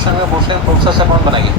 Question में पूछ रहे प्रोसेस अकाउंट बनाइए,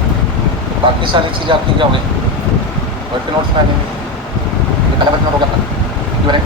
बाकी सारी चीज़ें आपकी क्या हो गई, वर्ड के नोट्स में आ जाएंगी। ये पहला वर्ड नोट हो गया अपना equivalent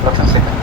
production statement.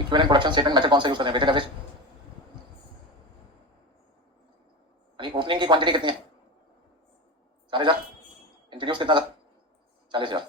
Equivalent production statement method कौन सा यूज करते हैं, वेटेड एवरेज। यानी ओपनिंग की क्वांटिटी कितनी है 4000, इंट्रोड्यूस कितना था 40,000,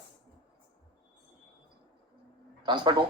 transfer to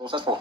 process 4,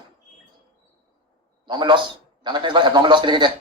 normal loss. ध्यान रखना इस बार एबनॉर्मल लॉस की जगह क्या है,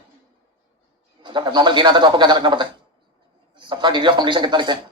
जब एबनॉर्मल गेन आता है तो आपको क्या ध्यान रखना पड़ता है, सबका डिग्री ऑफ कंप्लीशन कितना लिखते हैं,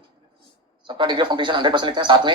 सबका डिग्री ऑफ कंप्लीशन 100% लिखते हैं, साथ में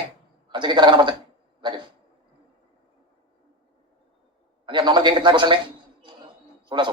हर जगह क्या लगाना पड़ता है ब्रैकेट। यानी एबनॉर्मल गेन कितना है क्वेश्चन में 1600,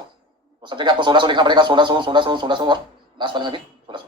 तो सब जगह आपको 1600 लिखना पड़ेगा, 1600 1600 1600 और लास्ट वाले में भी 1600।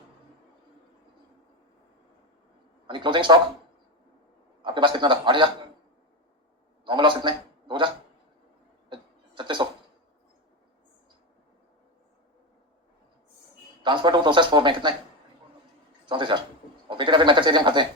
यानी क्लोजिंग स्टॉक आपके पास कितना था 8000, नॉर्मल लॉस कितने 2000, 3600, ट्रांसफर टू प्रोसेस 4 में कितने 34,000। और वेटेड एवरेज मेथड से हम करते हैं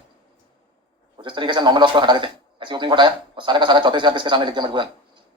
तो जिस तरीके से नॉर्मल लॉस को हटा देते हैं ऐसी ओपनिंग को हटाया और सारा का सारा 34,000 किसके सामने लिख दिया मजबूरन,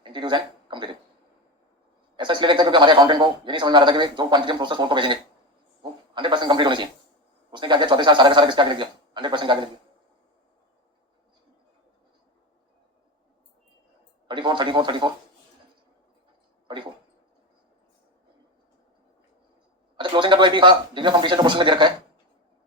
इंट्रोड्यूस एंड कंप्लीटेड। ऐसा इसलिए लिखते हैं क्योंकि हमारे अकाउंटेंट को ये नहीं समझ में आ रहा था कि जो क्वांटिटी हम प्रोसेस 4 को भेजेंगे वो 100% कंप्लीट होनी चाहिए। उसने क्या किया 34,000 सारा का सारा किसके आगे लिख दिया 100% आगे लिख दिया। 34 34 34 34। अच्छा क्लोजिंग डब्ल्यूआईपी का डिग्री ऑफ कंप्लीशन जो क्वेश्चन में दे रखा है,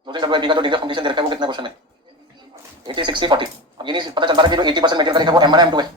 क्लोजिंग डब्ल्यूआईपी का जो डिग्री ऑफ कंप्लीशन दे रखा है वो कितना क्वेश्चन में 80 60 40। अब ये नहीं पता चल पा रहा कि जो 80% मेटेरियल का लिखा है वो M1 M2 है,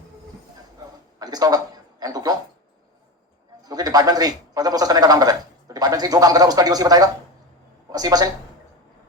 आज किसका होगा M2। क्यों, क्योंकि डिपार्टमेंट 3 फर्दर प्रोसेस करने का काम कर रहा है, तो डिपार्टमेंट 3 जो काम कर रहा है उसका डीओसी बताएगा 80%,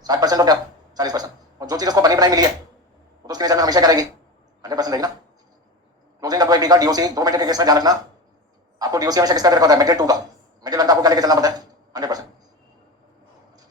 60% और क्या 40%, और जो चीज उसको बनी बनाई मिली है वो तो उसके नेचर में हमेशा क्या रहेगी 100% रहेगी ना। क्लोजिंग डब्ल्यूआईपी का डीओसी दो मेटेरियल के केस में ध्यान रखना, आपको डीओसी हमेशा किसका होता है मेटेरियल 2 का, मेटेरियल 1 का आपको क्या लेके चलना पड़ता है 100%।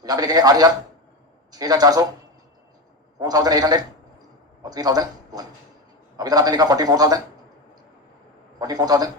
तो यहाँ पे लिखेंगे 8000 6400 4800 और 3200। अभी तक आपने लिखा 44,000 44,000,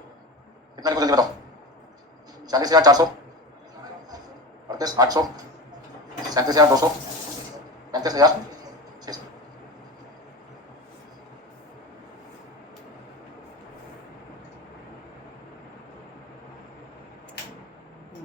कितना लिखो जल्दी बताओ 40,400 38,800 37,200 35,600।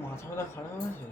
মাথা ব্যথা খারাপ হয়েছে।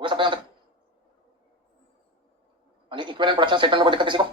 हो गया सबका यहाँ तक। यानी इक्विवेलेंट प्रोडक्शन स्टेटमेंट में कोई दिक्कत किसी को,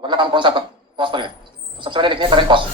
अगला काम कौन सा आपका कॉस्ट पर यूनिट। तो सबसे पहले लिखनी है current cost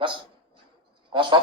plus cost of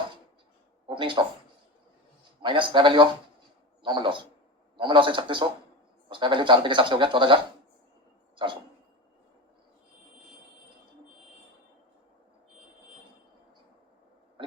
opening stock minus scrap value of normal loss. Normal loss है 3600 और स्क्रैप वैल्यू 4 रुपये के हिसाब से हो गया 14,400।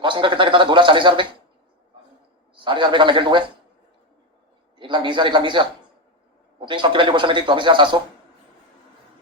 कॉस्ट इनका कितना कितना था, 2,40,000 रुपये, 60,000 रुपये का मेटेरियल 2 है, 1,20,000, 1,20,000। ओपनिंग स्टॉक की वैल्यू क्वेश्चन में थी 24,700,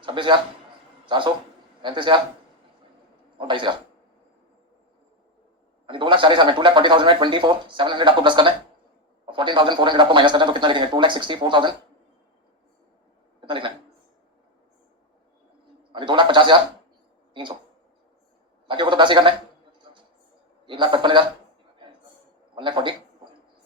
26,400, 35,000 और 22,000। 2,40,000 में 2,40,000 में 24,700 आपको प्लस करना है और 14,400 आपको माइनस करना है, तो कितना लिखेंगे? 2,64,000 कितना लिखना है? 2,50,300। बाकी को तो प्लस ही करना है, 1,55,000, 1,40,000।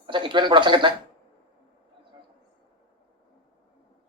अच्छा, इक्विवेलेंट प्रोडक्शन कितना है?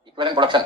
इक्विवेलेंट प्रोडक्शन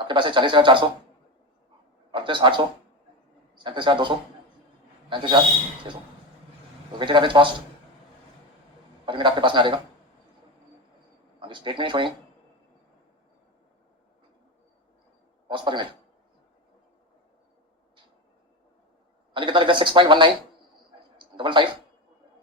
आपके पास है 40,400, 38,800, 37,200, 35,600। तो weighted average cost per unit आपके पास में आ जाएगा। अभी statement showing cost per unit अभी कितना लिखा है? 6.19 55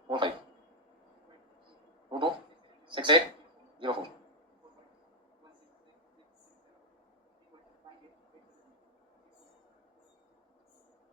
45 22 68 04।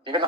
ठीक है ना?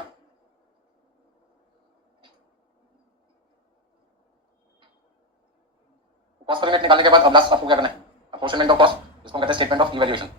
कॉस्ट पर यूनिट निकालने के बाद अब लास्ट आपको क्या करना है? अप्रोक्सीमेट ऑफ कॉस्ट, जिसको कहते हैं स्टेटमेंट ऑफ इवैल्यूएशन।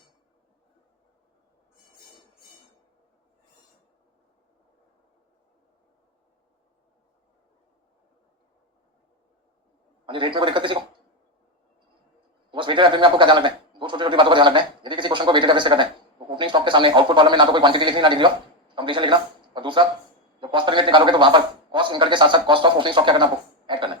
रेट में कोई दिक्कत किसी को? तो बस वेटेड एवरेज में आपको क्या ध्यान रखना है? दो छोटी छोटी बातों का ध्यान रखना है। यदि किसी क्वेश्चन को वेटेड एवरेज से करना है तो ओपनिंग स्टॉक के सामने आउटपुट कॉलम में ना तो कोई क्वांटिटी लिखनी, ना डिग्री ऑफ कंप्लीशन लिखना, और दूसरा जब कॉस्ट पर यूनिट निकालोगे तो वहां पर कॉस्ट इनकम के साथ साथ कॉस्ट ऑफ ओपनिंग स्टॉक क्या करना, आपको ऐड करना है।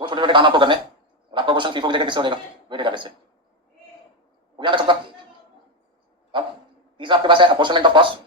दो छोटे छोटे काम आपको करने हैं और आपका क्वेश्चन फीफो की जगह किससे हो जाएगा? वेटेड एवरेज से। हो गया ना सबका? अब तीसरा आपके पास है अप्रोक्सीमेट ऑफ कॉस्ट।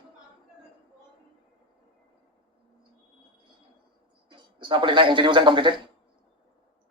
इसमें आपको लिखना है introduce and completed,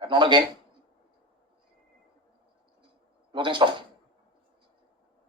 abnormal gain, closing stock.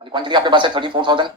Quantity आपके पास है 34,000,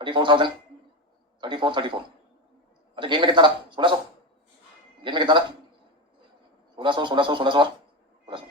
34,000, 34, 34। अच्छा, गेन में कितना था? 1,600। गेन में कितना था? 1,600, 1,600, 1,600 और 1,600।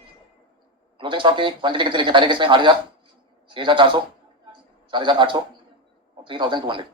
क्लोजिंग स्टॉक की क्वांटिटी कितनी लिखी? पहले केस में 8,000, 6,400, 4,800 और 3,200।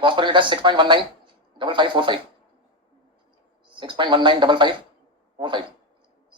कॉस्ट पर यूनिट है 6.195545, 6.195545,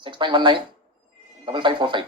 6.195545।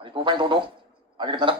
2.22 आगे कितना था?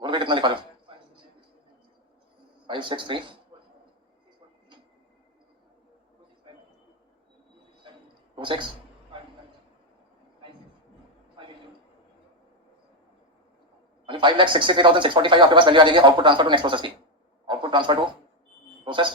बोलो कितना लिखा लो? 563 26 5,63,645 आपके पास वैल्यू आ जाएगी output transfer to next process की। आउटपुट ट्रांसफर टू प्रोसेस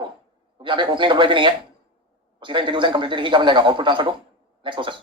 4, क्योंकि यहाँ पे ओपनिंग डब्ल्यूआईपी नहीं है तो सीधा इंट्रोड्यूस एंड कंप्लीटेड ही क्या बन जाएगा? Output transfer to next process.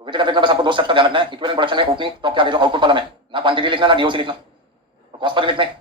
तो वेटेड एवरेज में बस आपको दो स्टेप्स का ध्यान रखना है। इक्विवेलेंट प्रोडक्शन में ओपनिंग स्टॉक के आगे जो आउटपुट कॉलम है, ना क्वांटिटी लिखना ना डीओसी लिखना। तो कॉस्ट पर यूनिट में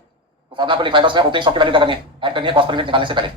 तो फॉर्मूला को लिखा है, उसमें ओपनिंग स्टॉक की वैल्यू क्या करनी है? ऐड करनी है कॉस्ट पर यूनिट निकालने से पहले।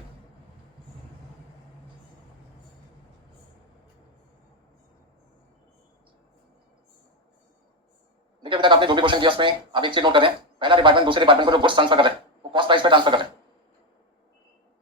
देखिए अभी तक आपने जो भी क्वेश्चन किया उसमें आप एक चीज नोट कर रहे हैं, पहला डिपार्टमेंट दूसरे डिपार्टमेंट को जो गुड्स ट्रांसफर कर रहे हैं वो कॉस्ट प्राइस पे ट्रांसफर कर रहे हैं।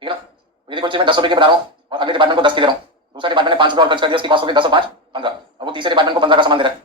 ठीक है ना? यदि कोई चीज मैं 10 रुपये की बना रहा हूँ और अगले डिपार्टमेंट को 10 की दे रहा हूँ, दूसरे डिपार्टमेंट ने 5 रुपये और खर्च कर दिया, उसकी कॉस्ट हो गई 10 और 5 15, और वो तीसरे डिपार्टमेंट को 15 का सामान दे रहा है।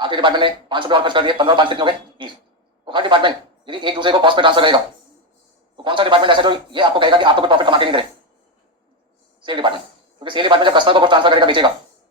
आखिरी डिपार्टमेंट ने 5 रुपये और खर्च कर दिए, 15 और 5 कितने हो गए? 20। तो हर डिपार्टमेंट यदि एक दूसरे को कॉस्ट पे ट्रांसफर करेगा तो कौन सा डिपार्टमेंट ऐसा जो ये आपको कहेगा कि आपको प्रॉफिट कमा के नहीं दे? Sale department. क्योंकि सेल डिपार्टमेंट जब कस्टमर को ट्रांसफर करेगा, बेचेगा,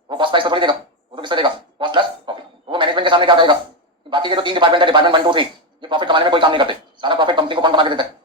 वो कॉस्ट प्राइस पर थोड़ी देगा, वो तो किससे देगा? Cost plus profit. तो वो मैनेजमेंट के सामने क्या कहेगा कि बाकी के जो 3 डिपार्टमेंट है, डिपार्टमेंट 1 2 3, ये प्रॉफिट कमाने में कोई काम नहीं करते, सारा प्रॉफिट कंपनी को कौन कमा के देता है?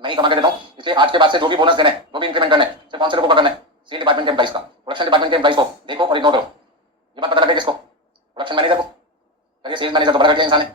मैं ही कमा के देता हूँ। इसलिए आज के बाद से जो भी बोनस देना है, जो भी इंक्रीमेंट करना है, सिर्फ कौन से लोगों को करना है? सेल डिपार्टमेंट के एम्प्लॉइज का। प्रोडक्शन डिपार्टमेंट के एम्प्लॉइज को देखो और इग्नोर करो। ये बात पता लगे किसको? प्रोडक्शन मैनेजर को। ये सेल्स मैनेजर तो बड़ा घटिया इंसान है,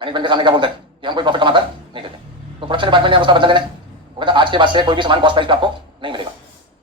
मैनेजमेंट के सामने क्या बोलता है कि हम कोई प्रॉफिट कमाकर नहीं देते। तो प्रोडक्शन डिपार्टमेंट ने उसका बदला लेना है। वो कहता है आज के बाद से कोई भी सामान कॉस्ट प्राइस पे आपको नहीं मिलेगा,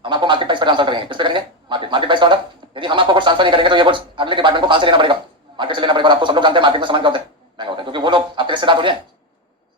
हम आपको मार्केट प्राइस पर ट्रांसफर करेंगे। किस पे करेंगे? मार्केट प्राइस का ऑर्डर। यदि हम आपको कुछ ट्रांसफर नहीं करेंगे तो ये कुछ अगले डिपार्टमेंट को कहां से लेना पड़ेगा? मार्केट से लेना पड़ेगा। आपको सब लोग जानते हैं मार्केट में सामान क्या होता है, महंगा होता है, क्योंकि वो लोग आपके रिश्तेदार थोड़ी हैं,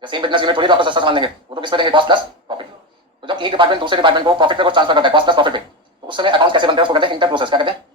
या सेम बिजनेस यूनिट थोड़ी तो आपको सस्ता सामान देंगे। वो तो किस पे देंगे? Cost plus profit. तो जब एक डिपार्टमेंट दूसरे डिपार्टमेंट को प्रॉफिट पे कुछ ट्रांसफर करता है कॉस्ट प्लस प्रॉफिट पे, तो उस समय अकाउंट कैसे बनते हैं? उसको कहते हैं इंटर प्रोसेस। क्या कहते हैं?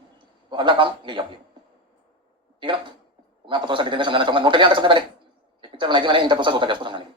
तो अगला काम यही आपकी, ठीक है ना? मैं आपको थोड़ा सा डिटेल में समझाना चाहूंगा। नोट कर लिया सबसे पहले एक पिक्चर बनाई थी मैंने, इंटर प्रोसेस होता है उसको समझाने के लिए।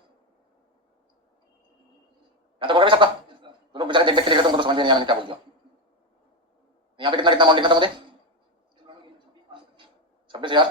यहाँ तक होगा भी सबका? तो लोग बेचारे देख देख के लिखे तो उनको समझ में नहीं आया मैंने क्या बोल दिया। यहाँ पे कितना कितना अमाउंट लिखना था मुझे? 26,000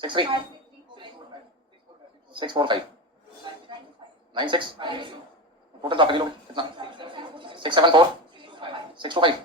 63 645 96 टोटल तो आप लोग कितना? 674 625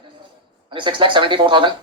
यानी 6,74,000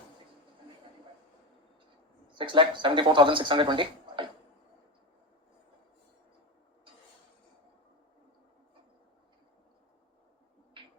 6,74,625।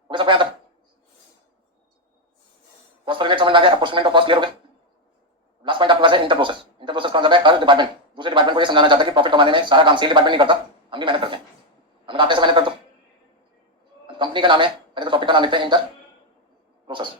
ओके सब यहाँ तक कॉस्ट पर यूनिट समझ आ गया? अप्रोक्सीमेट ऑफ कॉस्ट क्लियर हो गए? लास्ट पॉइंट आपके पास है इंटर प्रोसेस। इंटर प्रोसेस का मतलब है हर डिपार्टमेंट दूसरे डिपार्टमेंट को ये समझाना चाहता है कि प्रॉफिट कमाने में सारा काम सेल डिपार्टमेंट नहीं करता, हम भी मेहनत करते हैं। हम आप कैसे मेहनत करते हो? कंपनी का नाम है, पहले तो टॉपिक का नाम लिखते हैं इंटर प्रोसेस।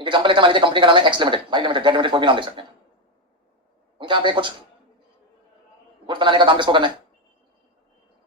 एक एग्जांपल लेते हैं, मान लीजिए कंपनी का नाम है X limited, Y limited, Z limited, कोई भी नाम लिख सकते हैं। उनके यहाँ पे कुछ गुड्स बनाने का काम किसको करना है?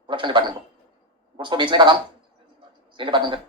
प्रोडक्शन डिपार्टमेंट को। गुड्स को बेचने का काम सेल डिपार्टमेंट का।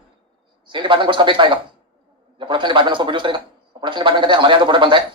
सेल डिपार्टमेंट गुड्स का बेच पाएगा जब प्रोडक्शन डिपार्टमेंट उसको प्रोड्यूस करेगा। प्रोडक्शन डिपार्टमेंट कहते हैं हमारे यहाँ जो प्रोडक्ट बनता है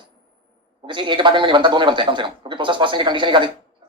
वो किसी एक डिपार्टमेंट में नहीं बनता, दो में बनते हैं कम से कम, क्योंकि प्रोसेस कॉस्टिंग की कंडीशन ही कर दी।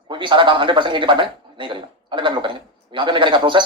कोई भी सारा काम 100% एक डिपार्टमेंट नहीं करेगा, अलग अलग लोग करेंगे। तो यहाँ पे हमने लिखा प्रोसेस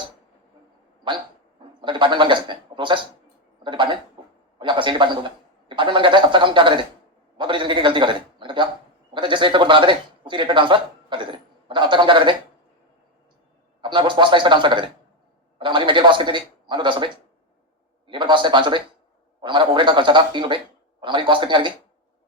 वन, मतलब डिपार्टमेंट वन कह सकते हैं, और प्रोसेस मतलब डिपार्टमेंट टू, और ये आपका सेल डिपार्टमेंट हो गया। डिपार्टमेंट वन कहता है अब तक हम क्या कर रहे थे? बहुत बड़ी जिंदगी की गलती कर रहे थे। मैंने कहा क्या? वो कहते हैं जिस रेट पे कुछ बनाते थे उसी रेट पे ट्रांसफर कर देते थे। मतलब अब तक हम क्या कर रहे थे? अपना गुड्स कॉस्ट प्राइस पे ट्रांसफर कर रहे थे। मतलब हमारी मटेरियल कॉस्ट कितनी थी? मान लो 10 रुपये, लेबर कॉस्ट है 5 रुपये, और हमारा ओवरहेड का खर्चा था 3 रुपये, और हमारी कॉस्ट कितनी आ रही थी?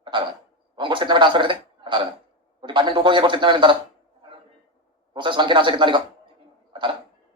18 में। तो हम गुड्स कितने में ट्रांसफर करते थे? 18 में। तो डिपार्टमेंट टू को ये गुड्स कितने में मिलता था? प्रोसेस वन के नाम से कितना लिखा? 18।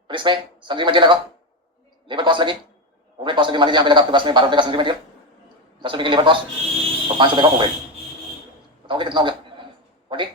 फिर इसमें सन्ड्री मटेरियल लगा, लेबर कॉस्ट लगी, ओवरहेड कॉस्ट लगी। मान लीजिए यहाँ पे लगा आपके पास में 12 रुपये का सन्ड्री मटेरियल, 10 रुपये की लेबर कॉस्ट और 5 रुपये का ओवरहेड। बताओगे कितना हो गया? 40।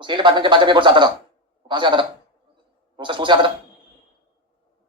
तो सेल डिपार्टमेंट के बाद जब ये गुड्स आता था तो कहाँ से आता था? प्रोसेस टू से आता था।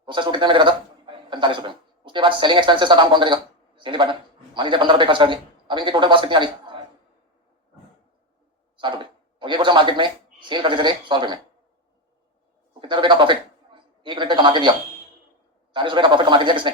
प्रोसेस टू कितने में दे रहा था? 45 रुपये में। उसके बाद सेलिंग एक्सपेंसेस का काम कौन करेगा? Sale department. मान लीजिए 15 रुपये खर्च कर लिए, अब इनकी टोटल कॉस्ट कितनी आ रही? 60 रुपये। और ये गुड्स मार्केट में सेल कर देते थे 100 रुपये में। तो कितने रुपये का प्रॉफिट एक मिनट पे कमा के दिया? 40 रुपये का प्रॉफिट कमा के दिया किसने?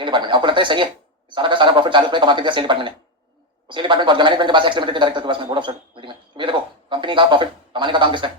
Sale department. आपको लगता है सही है? सारा का सारा प्रॉफिट 40 रुपये कमा के दिया सेल डिपार्टमेंट ने। तो सेल डिपार्टमेंट और मैनेजमेंट के पास एक्स लिमिटेड के डायरेक्टर के पास में बोर्ड ऑफ मीटिंग में, तो ये देखो कंपनी का प्रॉफिट कमाने का काम किसका है?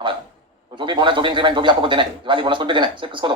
हमारा। तो जो भी बोनस, जो भी इंक्रीमेंट, जो भी आपको देना है, दिवाली बोनस कुछ भी देना है, सिर्फ किसको दो?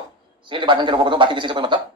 सेल डिपार्टमेंट के लोगों को दो, बाकी किसी से कोई मतलब।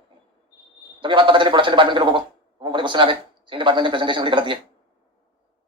जब ये बात पता चली प्रोडक्शन डिपार्टमेंट के लोगों को, वो बड़े गुस्से में आ गए, सेल डिपार्टमेंट ने प्रेजेंटेशन बड़ी गलत दी है,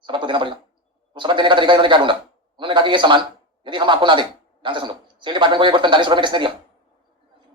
सबक तो देना पड़ेगा। तो सबक देने का तरीका इन्होंने क्या ढूंढा? उन्होंने कहा कि ये सामान यदि हम आपको ना दें, ध्यान से सुनो, सेल डिपार्टमेंट को ये गुड्स 45 रुपये में किसने दिया?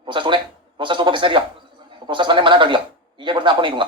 प्रोसेस टू ने। प्रोसेस टू को किसने दिया? तो प्रोसेस वन ने मना कर दिया, ये गुड्स मैं आपको नहीं दूंगा,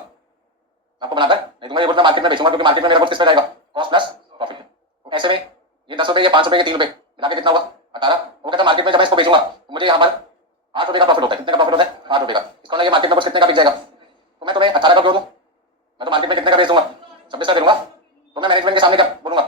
आपको बनाकर नहीं दूंगा, ये गुड्स मैं मार्केट में बेचूंगा, क्योंकि मार्केट में मेरा गुड्स किस पे जाएगा? Cost plus profit. तो ऐसे में ये 10 रुपये, ये 5 रुपये, ये 3 रुपये मिला के कितना हुआ? 18। वो कहता मार्केट में जब मैं इसको बेचूंगा तो मुझे यहाँ पर 8 रुपये का प्रॉफिट होता है। कितने का प्रॉफिट होता है? 8 रुपये का। इसका मतलब ये मार्केट में कुछ कितने का बिक जाएगा? तो मैं तुम्हें 18 का क्यों दूं? मैं तो मार्केट में कितने का बेच दूंगा? 26 का दे दूंगा। तो मैं मैनेजमेंट के सामने क्या बोलूंगा?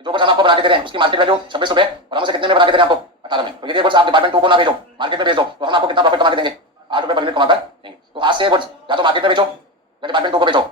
जो कुछ हम आपको बना के दे रहे हैं उसकी मार्केट वैल्यू 26 रुपये, और हम उसे कितने में बना के दे रहे हैं आपको? 18 में। तो यदि कुछ आप डिपार्टमेंट टू को ना भेजो, मार्केट में भेज दो, तो हम आपको कितना प्रॉफिट कमा के देंगे? 8 रुपये पर यूनिट कमाकर देंगे। तो आज से कुछ या तो मार्केट में बेचो या डिपार्टमेंट टू को बेचो,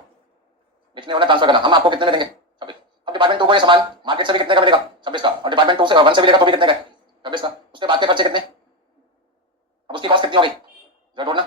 बेचने वाला ट्रांसफर करना, हम आपको कितने में देंगे? 26। अब डिपार्टमेंट टू को ये सामान मार्केट से भी कितने का मिलेगा? 26 का। और डिपार्टमेंट टू से वन से भी लेगा तो भी कितने का? 26 का। उसके बाद के खर्चे कितने? अब उसकी कॉस्ट कितनी होगी? जरा ढूंढना।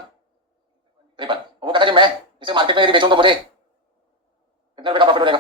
53। वो कहता है कि मैं इसे मार्केट में यदि बेचूं तो मुझे कितने रुपए का प्रॉफिट हो जाएगा?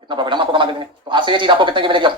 कितना प्रॉफिट हम आपको कमा के देंगे। तो आज से ये चीज आपको कितने की मिलेगी? अब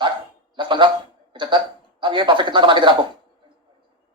60 प्लस 15 75। अब ये प्रॉफिट कितना कमा के दे रहा आपको?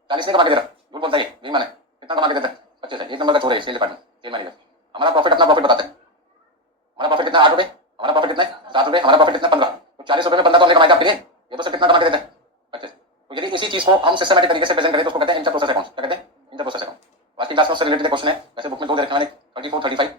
40 नहीं कमा के दे रहा, झूठ बोलता है ये, नहीं माने। कितना कमा के देता है? 25 है। एक नंबर का चोर है सेल डिपार्टमेंट, सेल मैनेजर। हमारा प्रॉफिट अपना प्रॉफिट बताता है। हमारा प्रॉफिट कितना? 8 रुपये। हमारा प्रॉफिट कितना है? 7 रुपये। हमारा प्रॉफिट कितना? 15। तो 40 रुपये में 15 तो हमने कमाया आपके लिए, ये तो सिर्फ कितना कमा के देता है? 25। तो यदि इसी चीज को हम सिस्टमैटिक तरीके से प्रेजेंट करें तो उसको कहते हैं इंटर प्रोसेस अकाउंट। क्या कहते हैं? Inter process account. आज की क्लास में उससे रिलेटेड क्वेश्चन है, वैसे बुक में 2 दे रखे हैं मैंने, 34 35।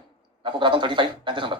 आपको कराता हूँ 35 35 नंबर।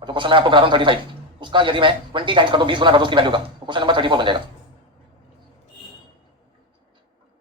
और मैं आपको करा रहा हूँ 35, उसका यदि मैं 20 टाइम्स कर दो, 20 गुना कर दो उसकी वैल्यू का, तो क्वेश्चन नंबर 34 बन जाएगा।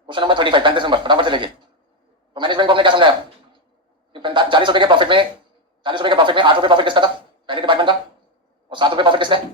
क्वेश्चन नंबर 35 35 नंबर फटाफट से लिखिए। तो मैनेजमेंट को हमने क्या समझाया कि 40 रुपए के प्रॉफिट में 8 रुपए प्रॉफिट किसका था, पहले डिपार्टमेंट का, और 7 रुपए प्रॉफिट किसका है,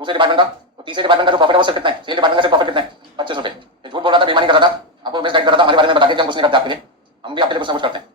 दूसरे डिपार्टमेंट का। तो तीसरे डिपार्टमेंट का जो प्रॉफिट है वो सिर्फ कितना है, सेल डिपार्टमेंट का सिर्फ प्रॉफिट कितना है, 25 रुपए। ये झूठ बोल रहा था, बेईमानी कर रहा था, आपको मिस गाइड कर रहा था, हमारे बारे में बता के कि हम कुछ नहीं करते आपके लिए, हम भी आपके लिए कुछ ना कुछ करते हैं।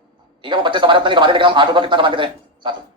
ठीक है, वो 25 हमारे उतना नहीं कमा रहे, लेकिन हम 8 रुपए कितना कमाते थे, 7 रुपए।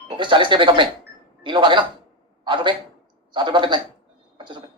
तो इस 40 के ब्रेकअप में 3 लोग आ गए ना, 8 रुपए 7 रुपए कितना है, 25 रुपए।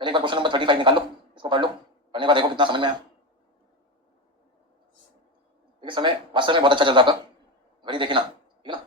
पहले एक बार क्वेश्चन नंबर 35 निकाल लो, इसको पढ़ लो, पढ़ने के बाद देखो कितना समझ में आया। इस समय वास्तव में बहुत अच्छा चल रहा था, घड़ी देखी ना, ठीक है ना,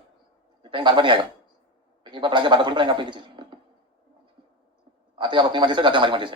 टाइम बार बार नहीं आएगा, लेकिन एक बार पढ़ा के बार बार थोड़ी पढ़ाएंगे आप एक ही चीज, आते आप अपनी मर्जी से, जाते हमारी मर्जी से।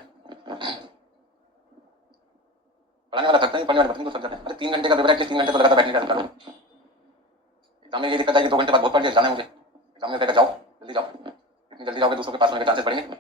पढ़ाने वाला थकता नहीं, पढ़ने वाले पता नहीं तो थक जाते हैं। अरे 3 घंटे का पेपर है, 3 घंटे तो लगातार बैठने का करो। एग्जाम में ये दिक्कत है कि 2 घंटे बाद बहुत पढ़ लिया, जाना है मुझे एग्जाम में, जाओ जल्दी जाओ, जितनी जल्दी जाओगे दूसरों के पास होने के चांसेस बढ़ेंगे।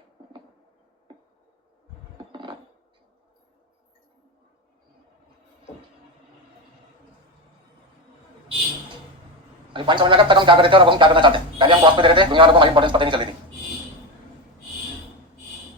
अरे पॉइंट समझ में तक हम क्या करते थे और अब हम क्या करना चाहते हैं। पहले हम बॉस पे दे रहे थे, दुनिया वालों को हमारी इंपॉर्टेंस पता नहीं चल रही थी,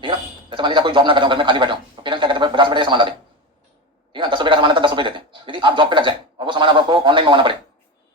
ठीक है ना। जैसे मान लीजिए कोई जॉब ना कर रहा हूँ, घर में खाली बैठा हूँ, तो पेरेंट्स क्या कहते हैं, 50 रुपए सामान ला दे, ठीक है ना, 10 रुपए का सामान आता है 10 रुपए देते हैं। यदि आप जॉब पे लग जाए और वो सामान आपको ऑनलाइन मंगाना पड़े,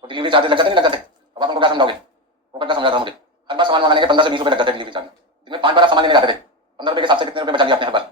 तो डिलीवरी चार्जेस लग जाते नहीं लग जाते। अब आप उनको क्या समझाओगे, वो करता समझा था मुझे, हर बार सामान मंगाने के 15 से 20 रुपए लग जाते हैं डिलीवरी चार्ज। दिन में 5 बार सामान लेने जाते थे, 15 रुपए के हिसाब से कितने रुपए बचा लिया आपने हर बार,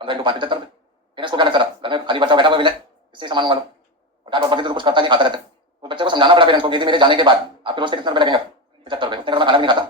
15 इंटू 5 75 रुपए। पेरेंट्स को क्या लगता था, घर में खाली बच्चा बैठा हुआ मिले, इससे सामान मंगा लो, और डांट पड़ती तो कुछ करता नहीं, खाता रहता। तो बच्चे को समझाना पड़ा पेरेंट्स को, यदि मेरे जाने के बाद आपके रोज के कितने रुपए लगेंगे, 75 रुपए, उतने का मैं खाना भी नहीं खाता,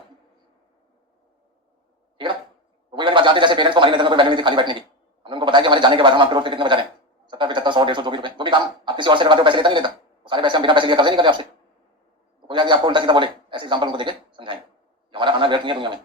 ठीक है ना। तो वही वाली बात जाती है, जैसे पेरेंट्स को हमारी नजर में कोई वैल्यू नहीं थी खाली बैठने की, हमने उनको बताया कि हमारे जाने के बाद हम आपके रोज के कितने बचा रहे हैं, 70 75 100 150 जो भी रुपए, जो भी काम आप किसी और से करवाते हो पैसे लेता नहीं लेता, वो सारे पैसे हम बिना पैसे लिए कर्ज नहीं करते आपसे। तो कोई आगे आपको उल्टा सीधा बोले, ऐसे एग्जांपल उनको देके समझाएं कि हमारा आना व्यर्थ नहीं है दुनिया में,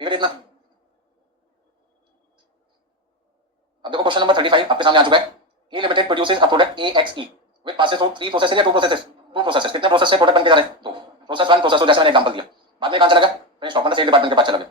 ठीक है इतना। अब देखो क्वेश्चन नंबर 35 आपके सामने आ चुका है। A limited produces a product AXE with passes through 3 processes या 2 प्रोसेसेस, 2 प्रोसेसेस, कितने प्रोसेस से प्रोडक्ट बनके जा रहे हैं, तो प्रोसेस 1 प्रोसेस 2, जैसे मैंने एग्जांपल दिया। बाद में कहां चला गया, फिर स्टॉक में सेल डिपार्टमेंट के पास चला गया।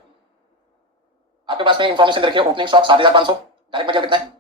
आपके पास में इंफॉर्मेशन देखिए, ओपनिंग स्टॉक 7500, डायरेक्ट मटेरियल कितना है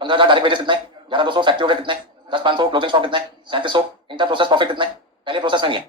15000, डायरेक्ट वेजेस कितना है 11200, फैक्ट्री ओवरहेड कितना है 10500, क्लोजिंग स्टॉक कितना है 3700, इंटर प्रोसेस प्रॉफिट कितना है, पहले प्रोसेस में नहीं है,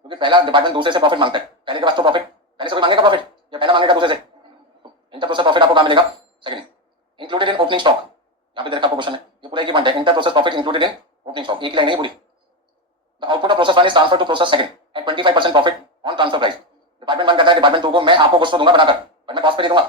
क्योंकि पहला डिपार्टमेंट दूसरे से प्रॉफिट मांगता है, पहले के पास तो प्रॉफिट, पहले से कोई मांगेगा प्रॉफिट या पहला मांगेगा दूसरे से, इंटर प्रोसेस प्रॉफिट आपको कहां मिलेगा, second included in opening stock. यहाँ पे देखा आपको क्वेश्चन है, ये पूरा एक ही पॉइंट है, inter process profit included in opening stock, एक लाइन नहीं पूरी। The output of process 1 is transfer to process second at 25% profit on transfer price. Department 1 कहता है डिपार्टमेंट 2 को मैं आपको कुछ तो दूंगा बनाकर, बट मैं कॉस्ट पे दे दूंगा,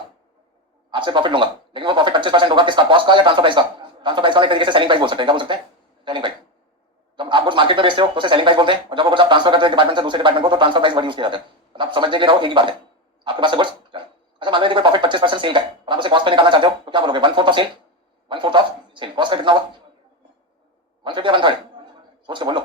आपसे प्रॉफिट लूंगा, लेकिन वो प्रॉफिट 25% होगा किसका, कॉस्ट का या ट्रांसफर प्राइस का। ट्रांसफर प्राइस का एक तरीके से सेलिंग प्राइस बोल सकते हैं, क्या बोल सकते हैं, सेलिंग प्राइस। जब आप कुछ मार्केट में बेचते हो तो उसे सेलिंग प्राइस बोलते हैं, और जब वो कुछ आप ट्रांसफर करते हैं डिपार्टमेंट से दूसरे डिपार्टमेंट को तो ट्रांसफर प्राइस वर्ड यूज किया जाता है। मतलब आप समझ लीजिए रहो, एक ही बात है, आपके पास से गुड्स, अच्छा मान लीजिए प्रॉफिट 25% सेल का है और आप उसे कॉस्ट पे निकालना चाहते हो, तो क्या बोलोगे, 1/4 of sale, 1/4 of sale, cost का कितना होगा 150 या 1/3, सोच के बोलो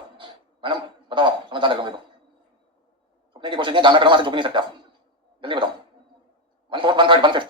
मैडम, बताओ आप समझ आ लगे मेरे को, छुपने की कोशिश नहीं, जाना करो वहां से, छुप नहीं सकते आप, जल्दी बताओ 1/4 1/3 1/5,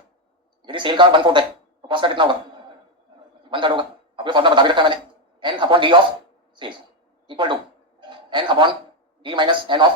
यदि सेल का 1/4 है तो कॉस्ट का कितना होगा 1/3 होगा। आपको फॉर्मूला बता भी रखा है मैंने, n upon D of sales equal to n upon D minus n of,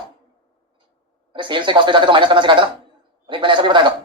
अरे सेल से कॉस्ट पे जाते तो माइनस करना सिखाया था ना, और एक मैंने ऐसा भी बताया था,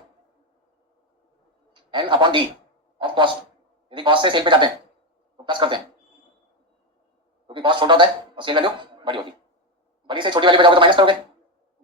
n upon D of cost, यदि कॉस्ट से सेल पे जाते हैं तो प्लस करते हैं, क्योंकि कॉस्ट छोटा होता है और सेल वैल्यू बड़ी होती है, बड़ी से छोटी वैल्यू पे जाओगे तो माइनस करोगे,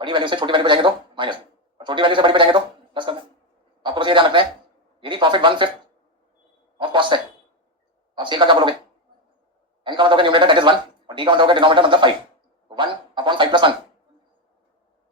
बड़ी वैल्यू से छोटी वैल्यू पे जाएंगे तो माइनस, और छोटी वैल्यू से बड़ी पे जाएंगे तो प्लस करना है। आपको बस ये ध्यान रखना है, यदि प्रॉफिट 1/5 ऑफ कॉस्ट है तो आप सेल का क्या बोलोगे, n का मतलब होगा न्यूमरेटर दैट इज 1 और d का मतलब होगा डिनोमिनेटर मतलब 5, तो 1 अपॉन 5 प्लस 1।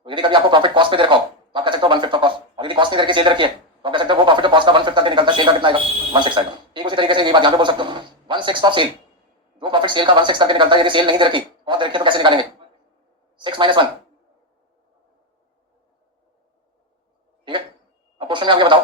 तो यदि कभी आपको प्रॉफिट कॉस्ट पे दे रखा हो तो आप कह सकते हो 1/5 ऑफ कॉस्ट, और यदि कॉस्ट नहीं करके सेल रखी है तो आप कह सकते हो वो प्रॉफिट कॉस्ट का 1/5 तक निकलता है, सेल का कितना आएगा 1/6 आएगा। ठीक उसी तरीके से ये बात यहाँ पे बोल सकते हो 1/6 ऑफ सेल, जो प्रॉफिट सेल का 1/6 करके निकलता है, यदि सेल नहीं दे रखी कॉस्ट दे रखी है तो कैसे निकालेंगे 6 - 1, ठीक है। अब क्वेश्चन में आगे बताओ,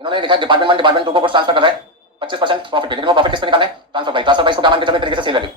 इन्होंने लिखा है डिपार्टमेंट 1 डिपार्टमेंट 2 को कुछ ट्रांसफर कर रहा है 25% प्रॉफिट, लेकिन वो प्रॉफिट किस पे निकालना है, ट्रांसफर प्राइस, ट्रांसफर प्राइस को क्या मान के चलो एक तरीके से सेल वैल्यू,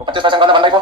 तो 25% का 1/4,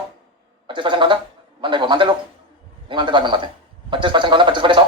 25% का 1/4 मानते लोग, नहीं मानते बात बनवाते हैं, 25% का 25/100,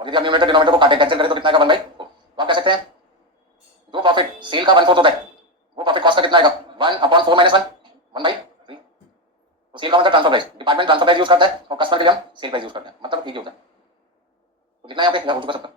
और यदि आप न्यूमरेटर डिनोमिनेटर को काटे कैंसिल करें तो कितना आएगा 1/4, तो आप कह सकते हैं जो प्रॉफिट सेल का 1/4 होता है वो प्रॉफिट कॉस्ट का कितना आएगा 1/4 - 1 1/3, तो सेल का मतलब transfer price, department transfer price use करता है और कस्टमर के लिए हम सेल प्राइस यूज करते हैं, मतलब एक ही होता है। तो कितना यहाँ पे हो चुका सबका,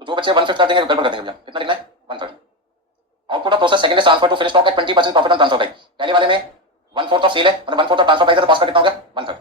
तो जो बच्चे 1/5 कर देंगे गड़बड़ कर देंगे भैया। कितना लिखना है 1/3। Output of process second is transfer to finish stock at 20% profit on transfer price. पहले वाले में 1/4 ऑफ सेल है मतलब 1/4 ऑफ ट्रांसफर प्राइस है तो कॉस्ट का कितना हो गया 1/3।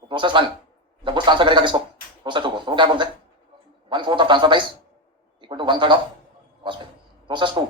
तो प्रोसेस 1 जब गुड्स ट्रांसफर करेगा किसको प्रोसेस 2 को तो क्या बोलते हैं 1/4 of transfer price equal to 1/3 of cost price. Process 2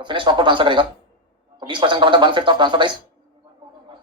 जब फिनिश स्टॉक को ट्रांसफर करेगा तो 20% का मतलब 1/5 of transfer price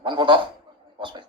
1/4 of cost price.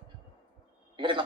ठीक है इतना।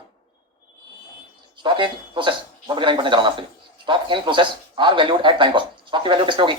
स्टॉक इन प्रोसेस बहुत बड़ी लाइन पढ़ने जा रहा हूं आपके लिए। Stock in process are valued at prime cost. Stock की वैल्यू किस पे होगी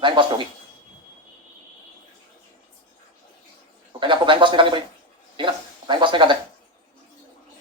प्राइम कॉस्ट पे होगी। तो पहले आपको प्राइम कॉस्ट निकालनी पड़ेगी। ठीक है ना। प्राइम कॉस्ट निकालते हैं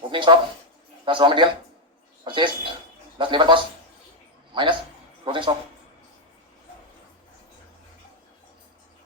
opening stock plus raw material purchase plus labour cost minus closing stock.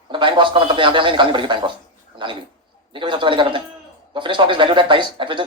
मतलब प्राइम कॉस्ट का मतलब यहाँ पे हमें निकालनी पड़ेगी प्राइम कॉस्ट समझाने के लिए। देखिए सबसे पहले क्या करते हैं तो finish stock is valued at price at which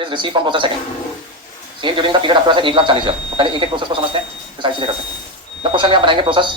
is receive from process second sale during the period up to 1,40,000। तो पहले एक एक प्रोसेस को समझते हैं फिर सारी चीजें करते हैं। जब क्वेश्चन में आप बनाएंगे प्रोसेस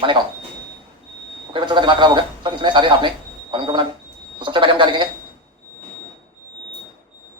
मैंने कहा तो कई बच्चों का दिमाग खराब हो गया तो इतने सारे आपने कॉलम को बना दिए। तो सबसे पहले हम क्या लिखेंगे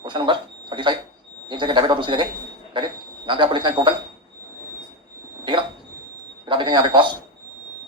क्वेश्चन नंबर 35 एक जगह डेबिट और दूसरी जगह क्रेडिट। यहाँ पे आपको लिखना है टोटल। ठीक है ना। फिर आप लिखेंगे यहाँ पे कॉस्ट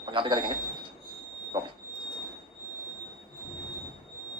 और यहाँ पे क्या लिखेंगे प्रॉफिट।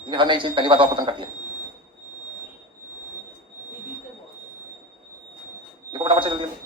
ये हर नई चीज पहली बार तो आपको तंग करती है। देखो फटाफट से जल्दी जल्दी।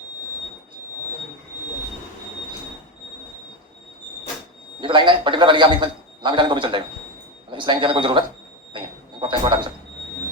ये जो लाइन है पर्टिकुलर वाली आप इसमें ना भी जाने तो भी चल जाएगा। इस लाइन की हमें कोई जरूरत नहीं है। इनको आप टाइम हटा भी सकते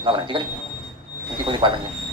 ना बनाए। ठीक है जी। इनकी कोई रिक्वायरमेंट नहीं है।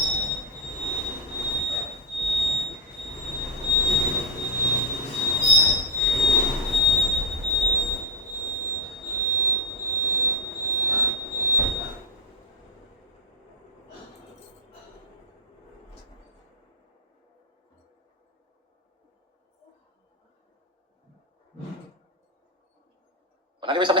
बना ली भाई सबने।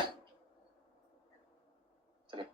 चलिए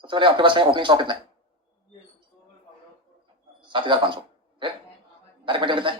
सबसे पहले आपके पास में ओपनिंग स्टॉक कितना है 7,500। फिर डायरेक्ट मटेरियल कितना है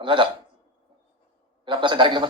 15,000। फिर आपके पास डायरेक्ट लेबर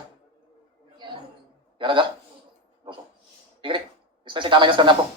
11,200। ठीक है। इसमें से क्या माइनस करना है आपको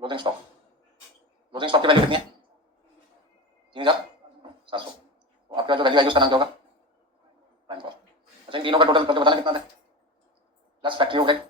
क्लोजिंग स्टॉक। क्लोजिंग स्टॉक की वैल्यू कितनी है 3,700। तो आपका जो वैल्यू आएगी उसका नाम क्या होगा प्राइम कॉस्ट। अच्छा इन तीनों का टोटल करके बताना कितना था plus factory overhead.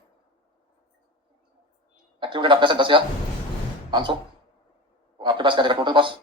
Factory overhead आपके पास 10,500। तो आपके पास क्या रहेगा टोटल कॉस्ट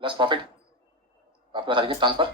प्लस प्रॉफिट। आपके पास आएगी ट्रांसफर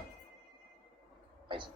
प्राइस।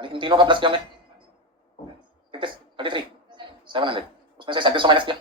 इन तीनों का प्लस किया हमने 33,700। उसमें से 3700 माइनस किया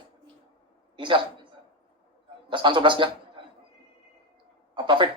30,000 10,500 प्लस किया। अब प्रॉफिट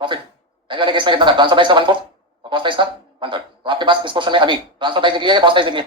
प्रॉफिट पहले वाले केस में कितना था ट्रांसफर प्राइस का 1/4 और कॉस्ट प्राइस का 1/3। तो आपके पास इस क्वेश्चन में अभी ट्रांसफर प्राइस निकली है या कॉस्ट प्राइस निकली है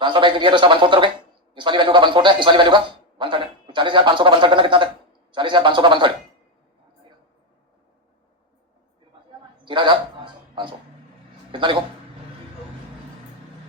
ट्रांसफर प्राइस निकली है तो इसका 1/4 करोगे। इस वाली वैल्यू का 1/4 है इस वाली वैल्यू का 1/3 है। तो 40,500 का 1/3 करना कितना था 40,500 का 1/3 13,500। कितना लिखो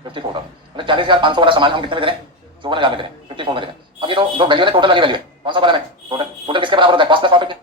54 मतलब 40,500 वाला सामान हम कितने में दे रहे हैं 54,000 में दे रहे हैं 54 में दे रहे हैं। अब ये तो जो वैल्यू है टोटल वाली वैल्यू है कौन सा वाला है टोटल। टोटल किसके बराबर होता है कॉस्ट प्लस प्रॉफिट के।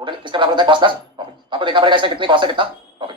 टोटल किसके बराबर होता है कॉस्ट प्लस प्रॉफिट। आपको देखना पड़ेगा इसमें कितनी कॉस्ट है कितना प्रॉफिट।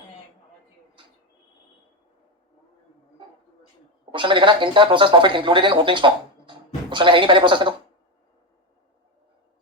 क्वेश्चन में लिखा है inter process profit included in opening stock. Question में है नहीं पहले प्रोसेस में। तो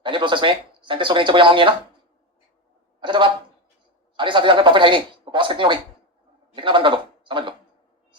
पहले प्रोसेस में 3700 के नीचे कोई अमाउंट नहीं है ना। अच्छा जब आप 7,500 में प्रॉफिट है ही नहीं तो कॉस्ट कितनी हो गई लिखना बंद कर दो समझ लो।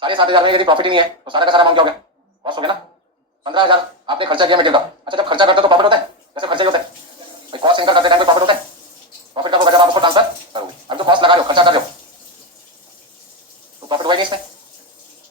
7,500 में यदि प्रॉफिट ही नहीं है तो सारा का सारा अमाउंट क्या हो गया कॉस्ट हो गया ना। 15,000 आपने खर्चा किया मटेरियल का। अच्छा जब खर्चा करते हो तो प्रॉफिट होता है जैसे खर्चा ही होता है भाई कॉस्ट इनका करते टाइम पे प्रॉफिट होता है। प्रॉफिट का होगा जब आप उसको ट्रांसफर करोगे। अब तो कॉस्ट लगा रहे हो खर्चा कर रहे हो तो प्रॉफिट हुआ नहीं इसमें।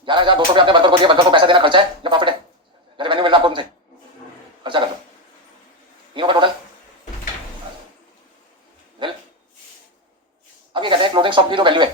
11,200 आपने वर्कर को दिया वर्कर को पैसा देना खर्चा है या प्रॉफिट है या रेवेन्यू मिल रहा आपको उनसे खर्चा कर दो। तीनों का टोटल बिल। अब ये कहते हैं क्लोजिंग स्टॉक की जो वैल्यू है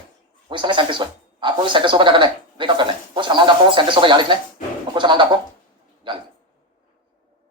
वो इस समय 3700 है। आपको इस 3700 का क्या करना है ब्रेकअप करना है। कुछ अमाउंट आपको 3700 का यहाँ लिखना है और कुछ अमाउंट आपको यहाँ लिखना है।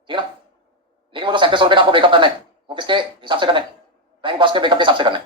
ठीक है ना। लेकिन वो जो 3700 रुपये का आपको ब्रेकअप करना है वो किसके हिसाब से करना है प्राइम कॉस्ट के ब्रेकअप के हिसाब से करना है।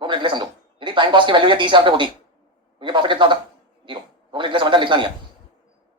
2 मिनट के लिए समझो यदि प्राइम कॉस्ट की वैल्यू 30,000 रुपये होती तो ये प्रॉफिट कितना होता 0। 2 मिनट के लिए समझना लिखना नहीं है।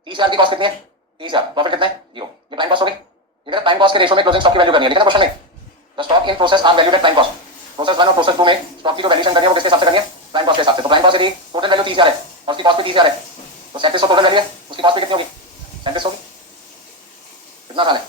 30,000 की कॉस्ट कितनी है 30,000 प्रॉफिट कितना है 0। ये प्राइम कॉस्ट हो गई। ये प्राइम कॉस्ट के रेशो में क्लोजिंग स्टॉक की वैल्यू करनी है। लेकिन क्वेश्चन में the stock in process are valued at prime cost. Process 1 और प्रोसेस 2 में स्टॉक की जो वैल्यूएशन करनी है वो किसके हिसाब से करनी है? प्राइम कॉस्ट के हिसाब से। तो प्राइम कॉस्ट यदि टोटल वैल्यू 30,000 है और उसकी कॉस्ट भी 30,000 है तो 3700 टोटल वैल्यू है, उसकी कॉस्ट भी कितनी होगी? 3700 होगी। कितना साल है?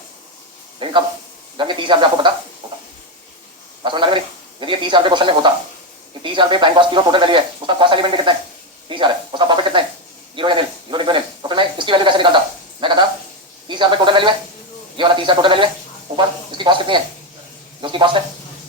लेकिन कब? जब ये 30,000 आपको पता होता। बात समझ आ रही है? यदि ये 30,000 क्वेश्चन में होता कि 30,000 प्राइम कॉस्ट की जो टोटल वैल्यू है उसका कॉस्ट एलिमेंट भी कितना है? 30,000 है, उसका प्रॉफिट कितना है? 0 या 0, 0 तो फिर मैं इसकी वैल्यू कैसे निकालता? मैं कहता 30,000 टोटल वैल्यू है, ये वाला 30,000 टोटल वैल्यू है, ऊपर इसकी कॉस्ट कितनी है? जो उसकी कॉस्ट है,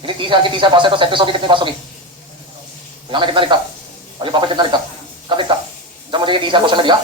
यदि 30,000 की 30,000 कॉस्ट है तो 3700 की कितनी कॉस्ट होगी? तो यहाँ मैं कितना लिखता और ये प्रॉफिट कितना लिखता? कब लिखता? जब मुझे ये 30,000 क्वेश्चन में दिया,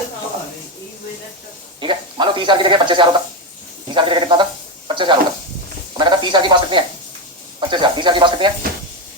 ठीक है। मान लो 30,000 की जगह 25,000 होता, 30,000 की जगह कितना होता? 25,000 होता। तो मैं कहता 30,000 की कॉस्ट कितनी है? 25,000। 30,000 की कॉस्ट कितनी है?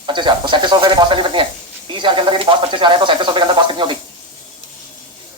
25,000। तो 3700 रुपये की कॉस्ट वैल्यू कितनी है? 30,000 के अंदर यदि कॉस्ट 25,000 है तो 3700 के अंदर कॉस्ट कितनी होती?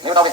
नहीं बताओगे?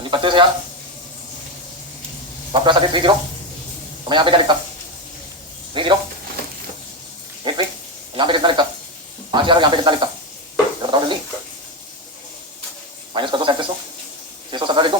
25,000 आपके पास 30, तो मैं यहाँ पे क्या लिखता? 30 83, यहाँ पे कितना लिखता? 5,000, यहाँ पे कितना लिखता? जरा बताओ जल्दी। माइनस कर दो 3700, 617 लिख दो,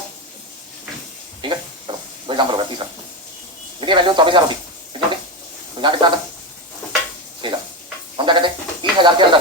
ठीक है। चलो दो एग्जाम्पल हो गया। तीसरा, यदि वैल्यू 24,000 होती कितनी होती? तो यहाँ कितना था? 6,000। हम क्या कहते हैं 30,000 के अंदर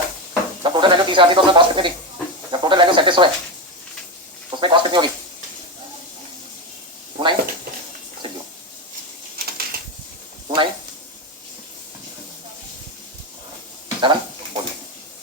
जब टोटल वैल्यू 30,000 थी तो उसमें कॉस्ट कितनी थी? जब टोटल वैल्यू 3700 है तो उसमें कॉस्ट कितनी होगी? 2960, 2974।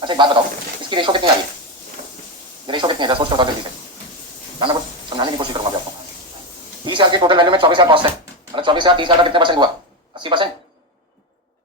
अच्छा एक बात बताओ, इसकी रेशो कितनी आ रही है? ये रेशो कितनी है? सोच बताओ जल्दी से, मैं कुछ समझाने की कोशिश करूंगा अभी आपको। 30,000 की टोटल वैल्यू में 24,000 कॉस्ट है, मतलब 24,000 30,000 का कितने परसेंट हुआ? 80%।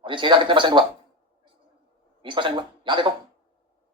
और ये 6,000 कितने परसेंट हुआ? 20% हुआ। यहाँ देखो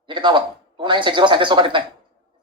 ये कितना हुआ? 2960 3700 का कितना है?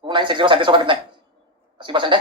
2960 3700 का कितना है? 80% है,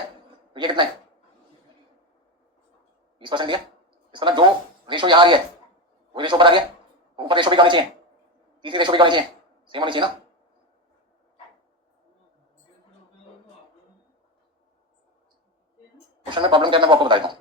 तो ये कितना है? 20% दिया। इसका मतलब जो रेशो यहाँ आ रही है वही रेशो पर आ रही है, तो ऊपर रेशो भी होनी चाहिए, तीसरी रेशो भी होनी चाहिए, सेम होनी चाहिए ना। क्वेश्चन में प्रॉब्लम क्या है मैं आपको बता देता हूँ।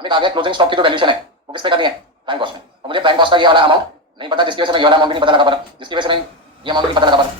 हमें कहा गया क्लोजिंग स्टॉक की जो वैल्यूएशन है वो किस पे करनी है? प्राइम कॉस्ट में। और मुझे प्राइम कॉस्ट का ये वाला अमाउंट नहीं पता, जिसकी वजह से मैं ये वाला अमाउंट भी नहीं पता लगा पा रहा, जिसकी वजह से मैं ये अमाउंट नहीं पता लगा पा रहा,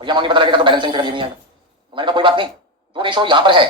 और ये अमाउंट नहीं पता लगेगा तो बैलेंसिंग फिगर ये नहीं आएगा। तो मैंने कहा कोई बात नहीं, जो रेशो यहाँ पर है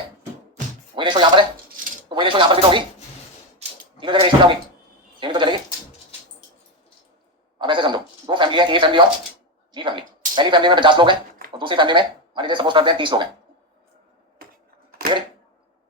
वही रेशो यहाँ पर है, तो वही रेशो यहाँ पर भी तो होगी, तीनों जगह रेशो क्या होगी? सेम तो चलेगी। अब ऐसे समझो, दो फैमिली है, ए फैमिली और बी फैमिली। पहली फैमिली में 50 लोग हैं और दूसरी फैमिली में मान लीजिए सपोज करते हैं 30 लोग हैं, ठीक है।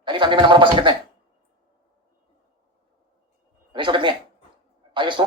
पहली फैमिली में नंबर ऑफ पर्सन कितने हैं? रेशो कितनी है? 5:3,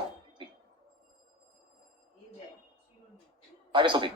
5:3।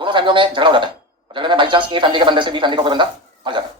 दोनों फैमिलियों में झगड़ा हो जाता है और झगड़े में बाई चांस ए फैमिली के बंदे से बी फैमिली का कोई बंदा मर जाता है।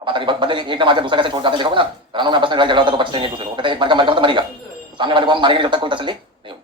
अब बात आ रही बंदे एक ने मार के दूसरा कैसे छोड़ जाते हैं, देखोगे ना घरानों में आपस में लड़ाई झगड़ा होता है तो बचते हैं एक दूसरे को, कहते हैं एक मर गया तो मरेगा, तो सामने वाले को हम मारेंगे जब तक कोई तसल्ली नहीं होगी।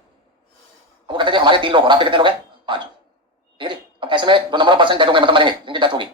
अब वो कहते हैं हमारे 3 लोग और आपके कितने लोग हैं? 5, ठीक है जी। अब ऐसे में जो नंबर ऑफ पर्सन डेथ होंगे मतलब मरेंगे, जिनकी डेथ होगी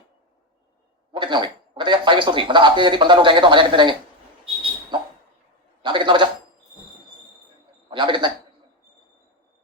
वो कितने होंगे? वो कहते हैं 5:3, मतलब आपके यदि 15 लोग जाएंगे तो हमारे कितने जाएंगे? 9। यहाँ पे कितना बचा और यहाँ पे कितना है?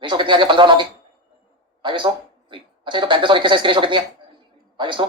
रेशो कितनी आ रही है 15 और 9 की? 5:3। अच्छा ये तो 35 और 21 है, इसकी रेशो कितनी है? 5:2।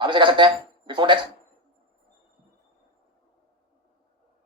आप इसे कह सकते हैं बिफोर डेथ,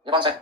ये कौन सा है?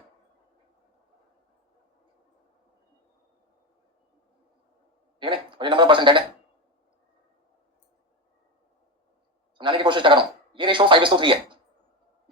ठीक है, और ये नंबर ऑफ पर्सन डेड है। समझाने की कोशिश कर रहा हूँ, ये रेशो 5:3 है,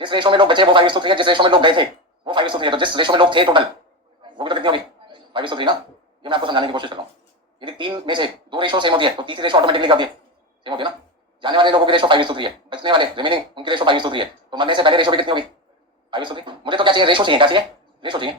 जिस रेशो में लोग बचे वो 5:3 है, जिस रेशो में लोग गए थे वो 5:3 है, तो जिस रेशो में लोग थे टोटल वो भी तो कितनी होगी? 5:3 ना। ये मैं आपको समझाने की कोशिश कर रहा हूँ। यदि 3 में से 2 रेशो सेम होती है तो तीसरी रेशो ऑटोमेटिकली क्या होती है? सेम होती है ना। जाने वाले लोगों की रेशो 5:3 है, बचने वाले रिमेनिंग उनकी रेशो 5:3 है, तो मरने से पहले रेशो भी कितनी होगी? 5:3। मुझे तो क्या चाहिए? रेशो चाहिए। क्या चाहिए? रेशो चाहिए।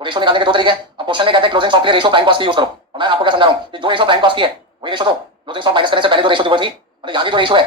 तो रेशो निकालने के दो तरीके हैं। अब क्वेश्चन में कहते हैं क्लोजिंग स्टॉक के लिए रेशो प्राइम कॉस्ट की यूज करो, और मैं आपको क्या समझा रहा हूँ कि जो रेशो प्राइम कॉस्ट की है वही रेशो तो क्लोजिंग स्टॉक माइनस करने से पहले जो रेशो थी वो थी, मतलब यहाँ की जो रेशो है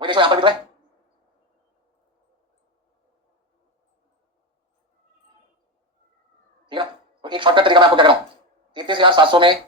वही रेशो यहाँ पर भी तो है, ठीक है। तो एक शॉर्टकट तरीका मैं आपको क्या कर रहा हूँ, 33,700 में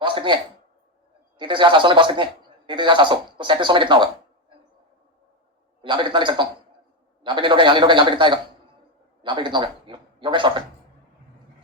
कॉस्ट कितनी है? 33,700 में कॉस्ट कितनी है? 33,700, तो 3700 में कितना होगा? तो यहाँ पे कितना लिख सकता हूँ? यहाँ पे नहीं लोगे, यहाँ नहीं लोगे, यहाँ पे कितना आएगा? यहाँ पे कितना हो गया? ये हो गया शॉर्टकट।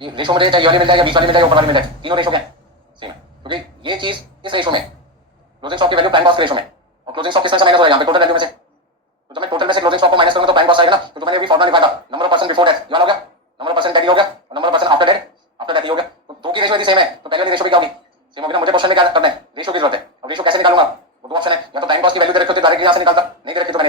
ये रेशो में चाहे ये वाली मिल जाए या बीच वाली मिल जाए, ऊपर वाली मिल जाए, तीनों रेशो क्या है? सेम है, क्योंकि ये चीज इस रेशो में क्लोजिंग स्टॉक की वैल्यू प्राइम कॉस्ट के रेशो में, और क्लोजिंग स्टॉक किस में से माइनस हो रहा है? यहाँ पे टोटल वैल्यू में से। तो जब मैं टोटल में से क्लोजिंग स्टॉक को माइनस करूंगा तो प्राइम कॉस्ट आएगा ना। तो जो मैंने अभी फॉर्मूला लिखा था number of person before death, ये वाला हो गया, नंबर ऑफ पर्सन डेथ हो गया, और number of person after death, after death हो गया। तो दो की रेशो यदि सेम है तो पहले वाली रेशो भी क्या होगी? सेम होगी ना। मुझे क्वेश्चन में क्या करना है? रेशो की जरूरत है। अब रेशो कैसे निकालूंगा? वो दो ऑप्शन है, या तो प्राइम कॉस्ट की वैल्यू दे रखी होती है डायरेक्टली यहाँ से निकालता, नहीं दे रखी तो मैंने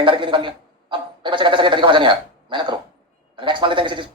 इनडायरेक्टली निकाल लिया। अब कई बच्चे कहते हैं सर ये तरीका मजा नहीं आया, मेहनत करो, नेक्स्ट मान लेते हैं किसी चीज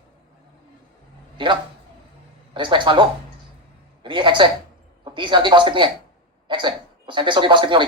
एक्स है तो 3700 की कॉस्ट कितनी होगी?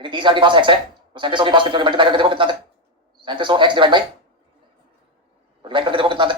यदि 30,000 के पास एक्स है तो 3700 की कॉस्ट कितनी होगी? मल्टीप्लाई करके देखो कितना था 3700 एक्स डिवाइड बाई डिवाइड करके देखो कितना था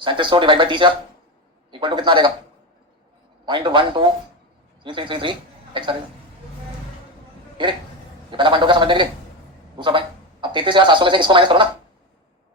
3700 डिवाइड बाई 30,000 इक्वल टू कितना आ जाएगा 0.123333 एक्स आएगा। ठीक है ये पहला पॉइंट हो गया समझने के लिए। दूसरा पॉइंट अब 33,700 में से इसको माइनस करो ना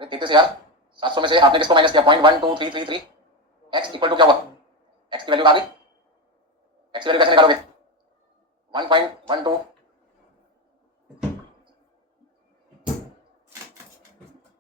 33,700 में से आपने किसको माइनस किया 0.12333 एक्स इक्वल टू क्या हुआ एक्स की वैल्यू आ गई। एक्स की वैल्यू कैसे निकालोगे 1.12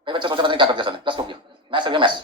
कई बच्चे सोचे पता नहीं क्या करते सर ने प्लस टू किया मैथ्स है मैथ्स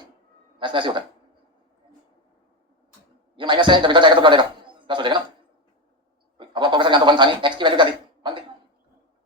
मैथ्स ऐसे होता है ये माइनस है जब इधर जाएगा तो क्या हो जाएगा प्लस हो जाएगा ना। अब आपको सर यहाँ तो 1 था नहीं एक्स की वैल्यू क्या थी 1 थी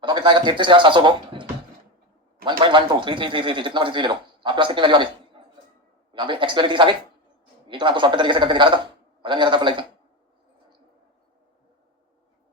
बताओ कितना आएगा 33,700 को 1.123333 जितना मर्जी ले लो आप प्लस कितनी वैल्यू आ गई यहाँ पे एक्स वैल्यू 30 आ गई। ये तो मैं आपको शॉर्टकट तरीके से करके दिखा रहा था मजा नहीं आ रहा था लाइफ में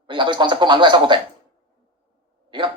भाई या तो इस कॉन्सेप्ट को मान लो ऐसा होता है ठीक है ना।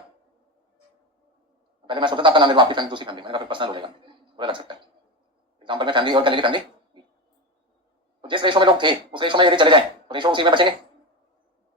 पहले मैं सोचा था आपका नाम ले आपकी फैमिली दूसरी फैमिली मैंने कहा पर्सनल हो जाएगा बुरा लग सकता है एग्जांपल में फैमिली और कल की फैमिली तो जिस रेशो में लोग थे उस रेशो में यदि चले जाएं तो रेशो उसी में बचेंगे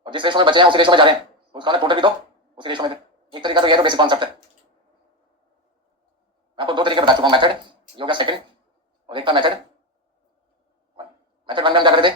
और जिस रेशो में बचे हैं उसी रेशो में जा रहे हैं तो उसका टोटल भी तो उसी रेशो में एक तरीका तो यह तो बेसिक कॉन्सेप्ट है। मैं आपको दो तरीके बता चुका हूँ मेथड ये हो गया सेकंड और एक था मेथड मेथड 1 में हम क्या करते थे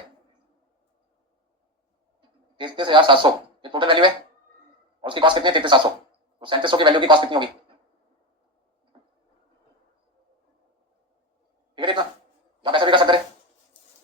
33,700 ये टोटल वैल्यू है और उसकी कॉस्ट कितनी है 33,700 तो 3700 की वैल्यू की कॉस्ट कितनी होगी ठीक है इतना आप ऐसा भी कर सकते हैं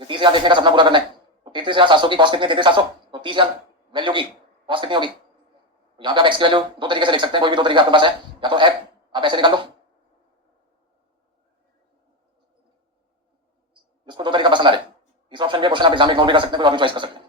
ये 30,000 देखने का सपना पूरा करना है तो 33,700 की कॉस्ट कितनी है 33,700 तो 30,000 वैल्यू की कॉस्ट कितनी होगी तो यहाँ पे आप एक्स की वैल्यू दो तरीके से लिख सकते हैं कोई भी दो तरीका आपके पास है या तो एफ आप ऐसे निकाल लो जिसको दो तरीका पसंद आ रहे इस ऑप्शन में क्वेश्चन आप एग्जाम में इग्नोर भी कर सकते हैं कोई और भी चॉइस कर सकते हैं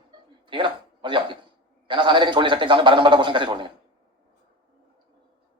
ठीक है ना मर्जी आपकी कहना आसान है लेकिन छोड़ नहीं सकते एग्जाम में 12 नंबर का क्वेश्चन कैसे छोड़ देंगे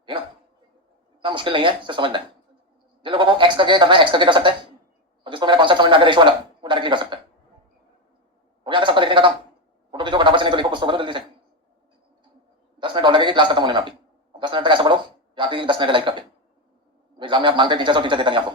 ठीक है ना इतना मुश्किल नहीं है सिर्फ समझना है जिन लोगों को एक्स करके करना है एक्स करके कर सकते हैं और जिसको मेरा कॉन्सेप्ट समझ में आ गया रेशो वाला वो डायरेक्टली कर सकता है हो गया सबका लिखने का काम फोटो खींचो फटाफट से नहीं तो लिखो कुछ तो करो जल्दी से 10 मिनट और लगेगी क्लास खत्म होने में आपकी 10 मिनट तक ऐसा पढ़ो कि आती 10 मिनट लाइक करके एग्जाम में आप मांगते टीचर और टीचर देता नहीं आपको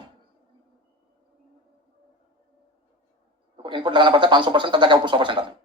तो इनपुट लगाना पड़ता है 500% तब जाके आउटपुट 100% आता है।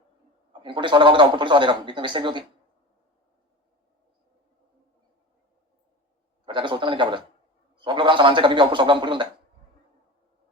अब इनपुट ही 100 लगाओगे तो आउटपुट थोड़ी 100 आ जाएगा बीच में मिस्टेक भी होती है घर जाके सोचते मैंने क्या बोला 100 किलोग्राम सामान से कभी भी आउटपुट 100 ग्राम थोड़ी बनता है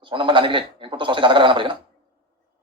तो 100 नंबर लाने के लिए इनपुट तो 100 से ज्यादा का लगाना पड़ेगा ना।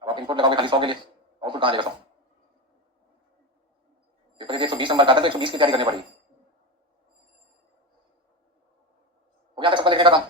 अब आप इनपुट लगाओगे खाली 100 के लिए आउटपुट कहाँ जाएगा 100 पेपर यदि 120 नंबर का था तो 120 की तैयारी करनी पड़ेगी हो गया सबका लिखने का काम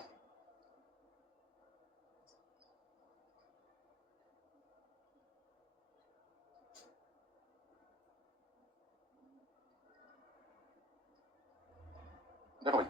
देखो भाई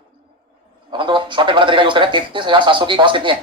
अब हम तो शॉर्टकट वाला तरीका यूज करें 33,700 की कॉस्ट कितनी है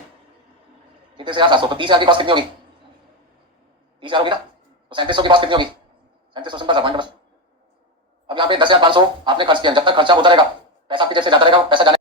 33,700 तो 30,000 की कॉस्ट कितनी होगी 30,000 होगी ना तो 3700 की कॉस्ट कितनी होगी 3700 सिंपल सा पॉइंट बस। अब यहाँ पे 10,500 आपने खर्च किया जब तक खर्चा होता रहेगा पैसा आपकी जेब से जाता रहेगा पैसा जाने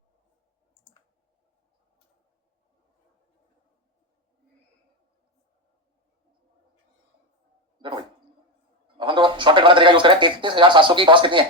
देखो भाई अब हम तो शॉर्टकट वाला तरीका यूज करें 33,700 की कॉस्ट कितनी है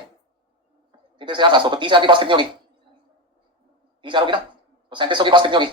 33,700 तो 30,000 की कॉस्ट कितनी होगी 30,000 होगी ना तो 3700 की कॉस्ट कितनी होगी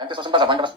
3700 सिंपल सा पॉइंट बस।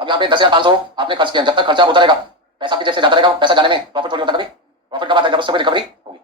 अब यहाँ पे 10,500 आपने खर्च किया जब तक खर्चा होता रहेगा पैसा आपकी जेब से जाता रहेगा पैसा जाने में प्रॉफिट थोड़ी होता कभी प्रॉफिट कब आता है जब उससे कोई रिकवरी होगी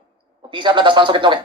तो 30,000 प्लस 10,500 कितने हो गए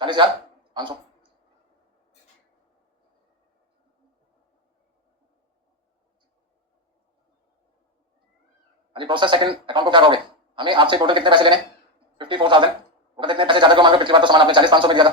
40,500 प्रोसेस सेकंड अकाउंट को क्या करोगे हमें आपसे टोटल कितने पैसे लेने 54,000 वो कहते इतने पैसे ज्यादा क्यों मांगे पिछली बार तो सामान आपने 40,500 में दिया था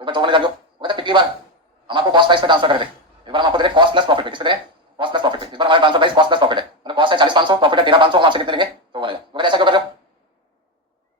तो चौवन जाओ वो कहते पिछली बार हम आपको कॉस्ट प्राइस पे ट्रांसफर कर दे इस बार हम आपको दे रहे कॉस्ट प्लस प्रॉफिट किस पे दे रहे कॉस्ट प्लस प्रॉफिट इस बार हमारे transfer price cost plus profit है मतलब कॉस्ट है 40,500 प्रॉफिट है 13,500 हम आपसे कितने लेंगे 54,000 वो कहते ऐसा क्यों कर रहे हो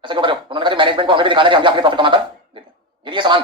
ऐसा क्यों कर रहे हो उन्होंने कहा मैनेजमेंट को हमें भी दिखाना है कि हम भी अपने प्रॉफिट कमाकर देते हैं यदि ये सामान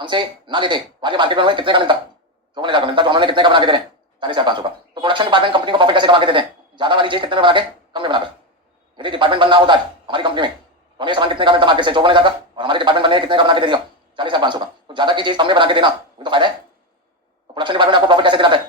हमसे ना लेते आज मार्केट में हमें कितने का मिलता 54,000 का मिलता तो हमने कितने का बना के दे रहे हैं 40,500 का तो प्रोडक्शन डिपार्टमेंट कंपनी को प्रॉफिट कैसे कमा के देते हैं ज्यादा वाली चीज कितने में बना के कम में बनाकर यदि डिपार्टमेंट बनना होता है हमारी कंपनी में तो हमें सामान कितने का मिलता मार्केट से 54,000 का और हमारे डिपार्टमेंट बनने कितने का बना के दे दिया 40,500 का तो ज्यादा की चीज कम में बना के देना ये तो फायदा है। तो प्रोडक्शन डिपार्टमेंट आपको प्रॉफिट कैसे दिलाता है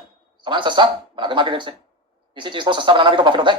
सामान सस्ता बना के मार्केट रेट से किसी चीज को सस्ता बनाना भी तो प्रॉफिट होता है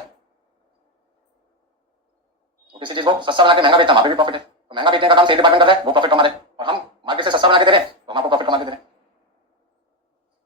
तो किसी चीज को सस्ता बना के महंगा बेचना वहां पे भी प्रॉफिट है तो महंगा बेचने का काम सेल डिपार्टमेंट कर रहा है वो प्रॉफिट कमा रहे हैं और हम मार्केट से सस्ता बना के दे रहे हैं तो हम आपको प्रॉफिट कमा के दे रहे हैं।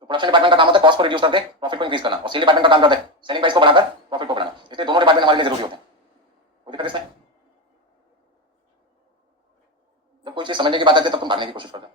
तो प्रोडक्शन डिपार्टमेंट का काम होता है कॉस्ट को रिड्यूस करके प्रॉफिट को इंक्रीज करना और सेल डिपार्टमेंट का काम करता है सेलिंग प्राइस को बढ़ाकर प्रॉफिट को बढ़ाना इसलिए दोनों डिपार्टमेंट हमारे लिए जरूरी होते हैं। कर इसमें जब कोई चीज समझने की बात आती है तब तुम भागने की कोशिश करते हो,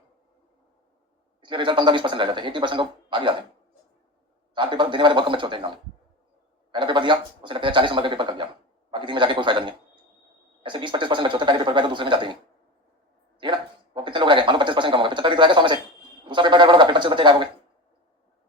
इसलिए रिजल्ट 15-20% रह जाता है, 80% लोग भाग जाते हैं। 4 पेपर देने वाले बहुत कम बच्चे होते हैं एग्जाम में। पहला पेपर दिया उसे लगता है 40 नंबर का पेपर कर दिया, बाकी 3 में जाके कोई फायदा नहीं है। ऐसे 20-25% बच्चे होते हैं पहले पेपर का, तो दूसरे में जाते ही नहीं। ठीक है ना? वो कितने लोग रह गए? मान लो 25% कम हो गए, 75 रह गए 100 में से। दूसरा पेपर गड़बड़ होगा, फिर 25 बच्चे गायब हो गए,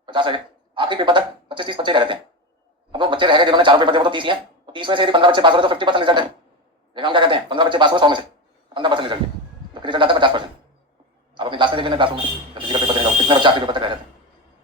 50 रह गए। आखिरी पेपर तक 25-30 बच्चे रहते हैं। अब वो बच्चे रह गए जिन्होंने 4 पेपर दिए, वो तो 30 ही है। तो 30 में से यदि 15 बच्चे पास हो रहे तो 50% रिजल्ट है। लेकिन हम क्या कहते हैं, 15 बच्चे पास हो 100 में से 15% रिजल्ट है, तो रिजल्ट आता है 50%। आप अपनी क्लास में देखिए, क्लासरूम में जब फिजिकल पेपर देंगे कितने बच्चे आखिरी पेपर तक रह जाते हैं।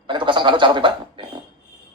पहले तो कसम खा लो 4 पेपर देंगे।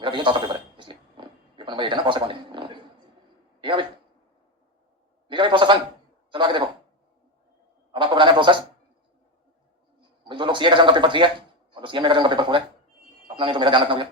मेरा भैया 4 पेपर है, इसलिए पेपर नंबर 8 है ना, कौन से कौन है। ठीक है भाई, ठीक है भाई। प्रोसेस 1 चलो आगे देखो। अब आपको बनाना है प्रोसेस। जो लोग सीए का उनका पेपर 3 है और जो सीएमए का उनका पेपर 4 है, अपना नहीं तो मेरा ध्यान रखना भैया।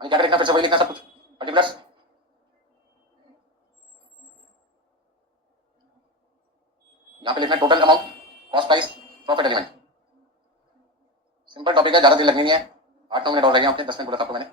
क्या लिखना, फिर से वही लिखना सब कुछ पर्टिकुलर्स। यहाँ पे लिखना है total amount, cost price, profit element. Simple topic है, ज्यादा देर लगनी नहीं है, 8-9 मिनट और रह गए आपके, 10 मिनट बोला था आपको मैंने।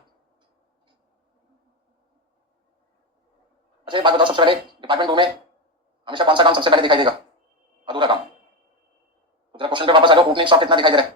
अच्छा एक बात बताओ, सबसे पहले डिपार्टमेंट 2 में हमेशा कौन सा काम सबसे पहले दिखाई देगा? अधूरा काम। तो जरा क्वेश्चन पे वापस आ जाओ, ओपनिंग स्टॉक कितना दिखाई दे रहा है?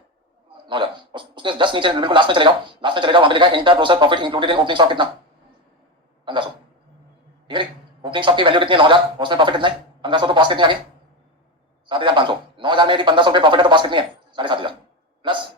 9,000। उसके जस्ट नीचे बिल्कुल लास्ट में चले जाओ, लास्ट में चले जाओ, वहां पे लिखा है inter process profit included in opening stock कितना? 1500। ठीक है, ओपनिंग स्टॉक की वैल्यू कितनी है? 9,000। और उसमें प्रॉफिट कितना है? 1500। तो कॉस्ट कितनी आ गई? 7,500। 9,000 में यदि 1500 रुपये प्रॉफिट है तो कॉस्ट कितनी है? 7,500 प्लस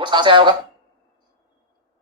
गुड्स कहां से आया होगा?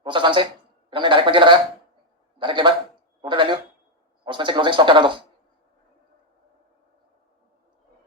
प्रोसेस 1 से। फिर हमने डायरेक्ट मटेरियल लगाया, डायरेक्ट लेबर, टोटल वैल्यू, और उसमें से क्लोजिंग स्टॉक क्या कर दो,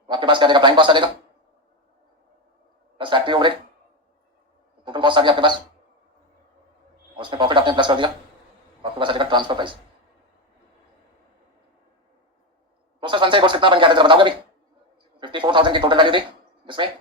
तो आपके पास क्या देगा? प्राइम कॉस्ट आ जाएगा plus factory overhead, total cost आ गया आपके पास, और उसमें प्रॉफिट आपने प्लस कर दिया, तो आपके पास आ जाएगा ट्रांसफर प्राइस। प्रोसेस 1 से गुड्स कितना बन गया था बताओगे अभी? 54,000 की टोटल वैल्यू थी, जिसमें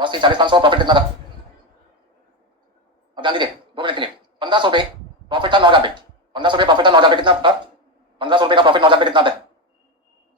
कॉस्ट थी 40,500, प्रॉफिट कितना था? अब ध्यान दीजिए 2 मिनट के लिए। 1500 रुपये प्रॉफिट था 9,000 पे, 1500 रुपये प्रॉफिट था 9,000 पे, कितना था? 1500 रुपये का प्रॉफिट 9,000 पे कितना था?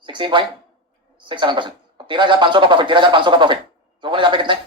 16.67%। 13,500 का प्रॉफिट, 13,500 का प्रॉफिट 54,000 पे कितना है?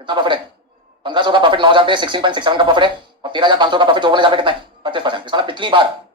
कितना प्रॉफिट है? 1500 का प्रॉफिट 9,000 पे 16.67 का प्रॉफिट है, और 13,500 का प्रॉफिट 54,000 पे कितना है? 25%। इसका पिछली बार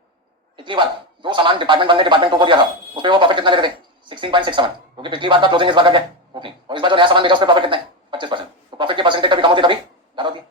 जो सामान डिपार्टमेंट 1 ने डिपार्टमेंट 2 को दिया था उस पर वो प्रॉफिट कितना ले रहे थे? 16.67, क्योंकि पिछली बार का क्लोजिंग, इस बार का क्या ओपनिंग, और इस बार जो नया सामान मिला उस पर प्रॉफिट कितना है? 25%। तो प्रॉफिट की परसेंटेज कभी कम होती है कभी ज्यादा होती है,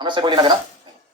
हमें उससे कोई लेना देना। बस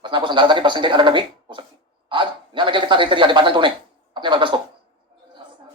मैं आपको समझा रहा था कि परसेंटेज अलग अलग भी हो सकती है। आज नया मटेरियल कितना खरीद दिया डिपार्टमेंट 2 ने अपने वर्कर्स को?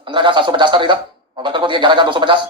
15,750 का खरीदा, और वर्कर को दिया 11,250।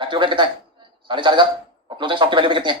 फैक्ट्री ओवरहेड कितना है? 4,500, और क्लोजिंग स्टॉक की वैल्यू भी कितनी है?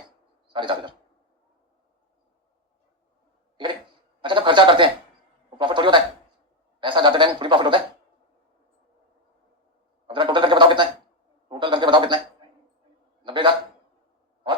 4,500। ठीक है। अच्छा जब खर्चा करते हैं तो प्रॉफिट थोड़ी होता है, पैसा जाते टाइम थोड़ी प्रॉफिट होता है। अब जरा टोटल करके बताओ कितना है? टोटल करके बताओ कितना है? 90,000 और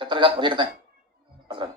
75,000, और ये कितना है? 15,000।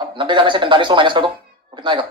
अब 90,000 में से 4500 माइनस कर दो तो कितना आएगा?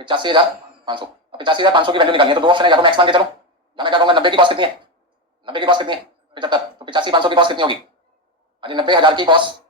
85,500। अब 85,500 की वैल्यू निकालनी है तो दो ऑप्शन है, या तो मैं एक्स मान के चलो, या मैं क्या कहूँगा 90 की कॉस्ट कितनी है? 90 की कॉस्ट कितनी है? 75। तो 85,500 की कॉस्ट कितनी होगी? हाँ 90,000 की कॉस्ट,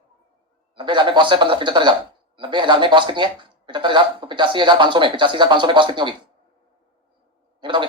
90,000 में कॉस्ट है 75,000, 90,000 में कॉस्ट कितनी है? 75,000। तो 85,500 में, 85,500 में कॉस्ट कितनी होगी ये बताओगे?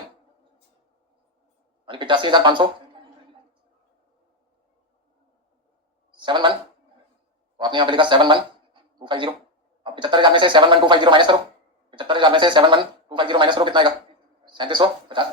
85,500 71, तो आपने यहाँ पे लिखा 71,250। अब 75,000 में से 71,250 माइनस करो, 75,000 में से 71,250 माइनस करो, कितना आएगा? 3750।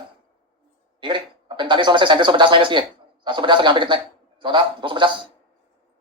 ठीक है। अब 4500 में से 3750 माइनस किए 750, और यहाँ पे कितना है? 14,250,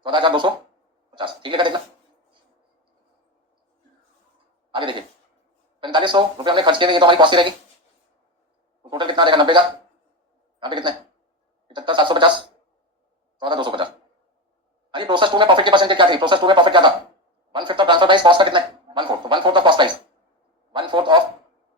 14,250। ठीक है, देखना आगे देखिए। 4500 रुपये हमने खर्च किए, ये तो हमारी कॉस्ट ही रहेगी, तो टोटल कितना रहेगा? 90,000। यहाँ पे कितना है? 75,750, 14,250। अरे प्रोसेस 2 में प्रॉफिट की परसेंटेज क्या थी? प्रोसेस 2 में प्रॉफिट क्या था? 1/5 ऑफ ट्रांसफर प्राइस, कॉस्ट का कितना है? 1/4, तो 1/4 of cost price, 1/4 of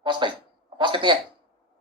cost price. Cost कितनी है?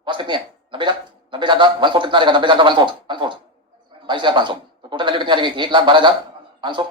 कॉस्ट कितनी है? 90,000। 90,000 का 1/4 कितना रहेगा? 90,000 का 1/4 22,500। तो टोटल वैल्यू कितनी आ जाएगी? 1,12,500।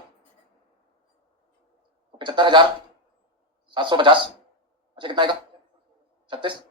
तो 75,750। अच्छा कितना आएगा? 36।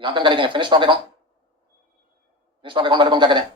यहाँ पे हम क्या लिखेंगे? Finish stock account. Finish stock account वाले को हम क्या करें?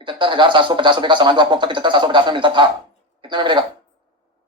75,750 रुपये का सामान जो आपको 75,750 में मिलता था, कितने में मिलेगा?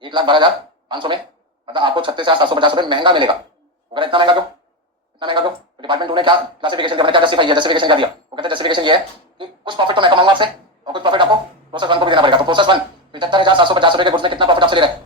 1,12,500 में। मतलब आपको 36,750 रुपये महंगा मिलेगा। अगर इतना महंगा क्यों? इतना महंगा क्यों? तो डिपार्टमेंट 2 ने क्या क्लासिफिकेशन दिया, क्या जस्टिफाई किया? जस्टिफिकेशन क्या दिया? वो कहते हैं जस्टिफिकेशन ये है कि कुछ प्रॉफिट तो मैं कमाऊंगा आपसे, और कुछ प्रॉफिट आपको प्रोसेस 1 को भी देना पड़ेगा। तो प्रोसेस 1 75,750 रुपए के गुड्स में कितना प्रॉफिट आपसे ले रहा है?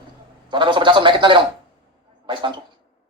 14,250। मैं कितना ले रहा हूँ? 22,500।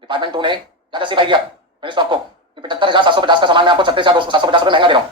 डिपार्टमेंट 2 ने क्या जस्टिफाई किया मैंने स्टॉक को कि 75,750 का सामान मैं आपको 36,750 रुपए महंगा दे रहा हूँ।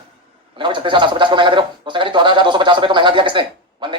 मैंने कहा 36,750 को महंगा दे रहा हूँ, तो उसने कहा 14,250 रुपए को महंगा दिया किसने? वन ने।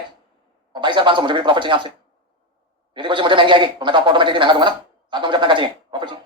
और 22,500 मुझे भी प्रॉफिट चाहिए आपसे। यदि कोई मुझे महंगी आएगी तो मैं तो आपको ऑटोमेटिकली महंगा दूंगा ना, साथ में मुझे अपना क्या चाहिए? प्रॉफिट चाहिए।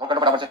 नोट कर लो बराबर से।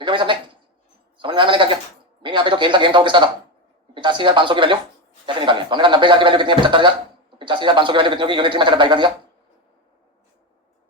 ठीक है भाई सबने समझ में आया मैंने क्या किया? मैंने यहाँ पे जो खेल का गेम था वो किसका था? 85,500 की वैल्यू कैसे निकालनी है? तो हमने कहा 90,000 की वैल्यू कितनी है? 75,000। तो 85,500 की वैल्यू कितनी होगी? यूनिटरी मेथड अप्लाई कर दिया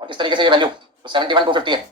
और इस तरीके से ये वैल्यू तो 71,250 है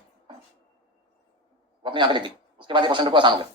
वो अपने यहाँ पे लिख दी। उसके बाद ये क्वेश्चन बिल्कुल आसान हो गया।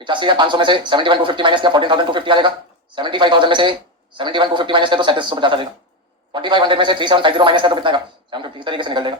85,500 में से 71,250 माइनस किया 14,250 आ जाएगा। 75,000 में से 71,250 माइनस किया तो 3750 आ जाएगा। 4500 में से 3750 माइनस किया तो कितना आएगा? 750। इस तरीके से निकल जाएगा।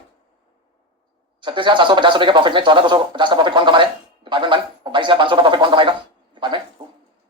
36,750 रुपए के प्रॉफिट में 14,250 का प्रॉफिट कौन कमा रहा है? डिपार्टमेंट 1। और 22,500 का प्रॉफिट कौन कमाएगा? डिपार्टमेंट 2।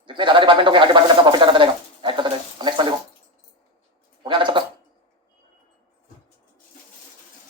जितने ज्यादा डिपार्टमेंट होंगे हर डिपार्टमेंट अपना प्रॉफिट करता रहेगा, ऐड करता रहेगा। नेक्स्ट वन देखो, हो गया सबका?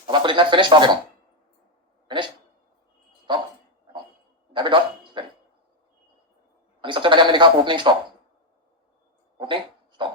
अब आपको लिखना है finish stock account. Finish stock account, debit और क्रेडिट। सबसे पहले हमने लिखा opening stock. Opening stock,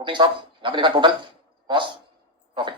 opening stock यहाँ पे लिखा total cost profit.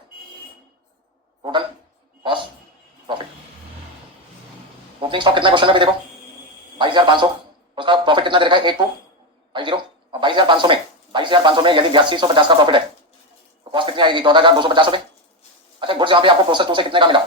Total cost profit. Opening stock कितना क्वेश्चन में भी देखो 22,500। उसका प्रॉफिट कितना दे रखा है? 8250। और 22,500 में यदि 8250 का प्रॉफिट है तो कॉस्ट कितनी आएगी? 14,250 रुपए। अच्छा गुड्स यहाँ पे आपको प्रोसेस 2 से कितने का मिला?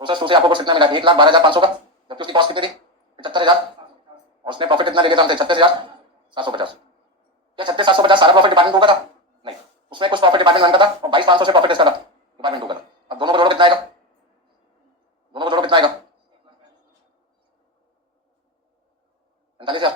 प्रोसेस 2 से आपको गुड्स कितना मिला? 1,12,500 का, जबकि उसकी कॉस्ट कितनी थी? 75,000। और उसने प्रॉफिट कितना ले लिया था हमसे? 36,750। क्या 36,750 सारा प्रॉफिट डिपार्टमेंट 2 का था? नहीं, उसमें कुछ प्रॉफिट डिपार्टमेंट 1 का था और 22,500 से प्रॉफिट इसका था डिपार्टमेंट 2 का था। अब दोनों को जोड़ो कितना आएगा? दोनों को जोड़ो कितना आएगा? 45,000,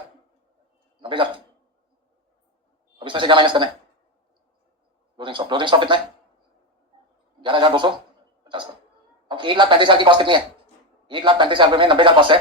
90,000। अब इसमें से क्या माइनस करना है? Closing stock. क्लोजिंग स्टॉक कितना है? 11,250 का। अब 1,35,000 की कॉस्ट कितनी है? 1,35,000 रुपए में 90,000 कॉस्ट है,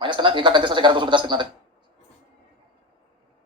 माइनस करना। 1,35,000 से 11,250 कितना था?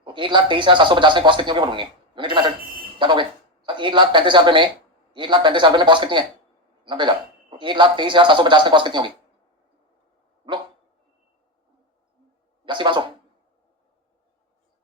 तो 1,23,750 में कॉस्ट कितनी होगी बोलूंगी? यूनिटी मेथड क्या दोगे सर? 1,35,000 रुपए में 1,35,000 रुपए में कॉस्ट कितनी है? 90,000। तो 1,23,750 में कॉस्ट कितनी होगी? बोलो 82,500।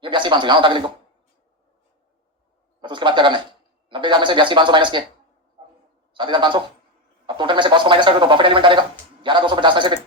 ये 82,500 यहाँ उठा के लिख दो बस। उसके बाद क्या करना है? 90,000 में से 82,500 माइनस किए 7,500। अब टोटल में से कॉस्ट को माइनस कर दो तो प्रॉफिट एलिमेंट आएगा 11,250 में से। फिर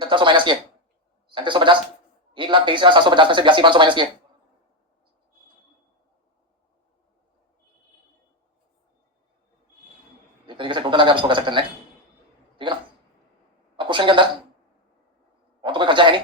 7700 माइनस किए 3750। 1,23,750 में से 82,500 माइनस किए एक तरीके से टोटल आ गया, उसको कह सकते हैं नेट। ठीक है ना? अब क्वेश्चन के अंदर और तो कोई खर्चा है नहीं,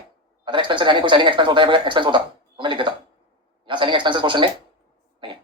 अदर एक्सपेंसेस है नहीं, कोई सेलिंग एक्सपेंस होता है, कोई एक्सपेंस होता तो मैं लिख देता। यहाँ सेलिंग एक्सपेंसेस क्वेश्चन में नहीं है।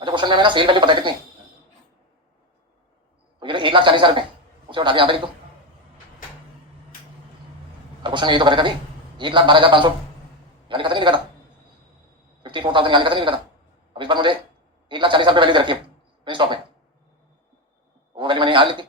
अच्छा क्वेश्चन में ना सेल वैल्यू पता है कितनी? तो ये 1,40,000 रुपए, उसे उठा के यहाँ पे लिख दो। और क्वेश्चन में ये तो करेगा अभी 1,12,500 यहाँ लिखा था नहीं? लिखा था 54,000 यहाँ लिखा था नहीं? लिखा था। अब इस बार मुझे 1,40,000 रुपए वैल्यू दे रखी है फिर स्टॉक में, वो वैल्यू मैंने यहाँ लिख दी।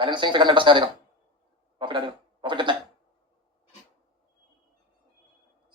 बैलेंसिंग फिगर मेरे पास क्या देगा? प्रॉफिट आ जाएगा। प्रॉफिट कितना है?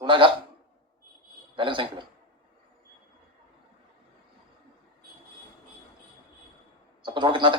16,000 बैलेंसिंग फिगर। सबको जोड़ कितना था?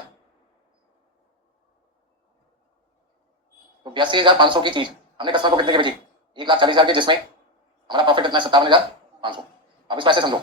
तो 82,500 की चीज हमने कस्टमर को कितने की बेची? 1,40,000 की, जिसमें हमारा प्रॉफिट कितना है? 57,500। अब इसको ऐसे समझो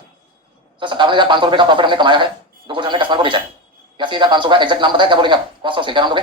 सर, 57,500 रुपए का प्रॉफिट हमने कमाया है जो कुछ हमने कस्टमर को बेचा है। 82,500 का एग्जैक्ट नाम पता है? क्या बोलेंगे आप? Cost of sale. क्या नाम दोगे?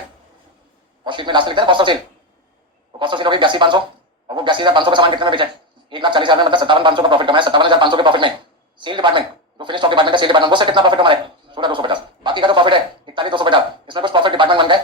कॉस्ट शीट में लास्ट में लिखते हैं कॉस्ट ऑफ सेल। तो कॉस्ट ऑफ सेल होगी 82,500 और वो 82,500 का सामान कितने में बेचा है? 1,40,000 में, मतलब 57,500 का प्रॉफिट कमाया। 57,500 के प्रॉफिट में सेल डिपार्टमेंट जो फिनिश स्टॉक डिपार्टमेंट है, सेल डिपार्टमेंट वो से कितना प्रॉफिट कमा रहा है? 16,250। बाकी का जो प्रॉफिट है 41,250, इसमें कुछ प्रॉफिट डिपार्टमेंट बन गए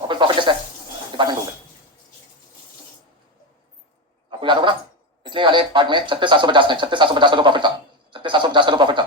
और कुछ प्रॉफिट किसका है? डिपार्टमेंट 2 में। आपको याद होगा ना पिछले वाले पार्ट में 36,750 में 36,750 का जो प्रॉफिट था, 36,750 का जो प्रॉफिट था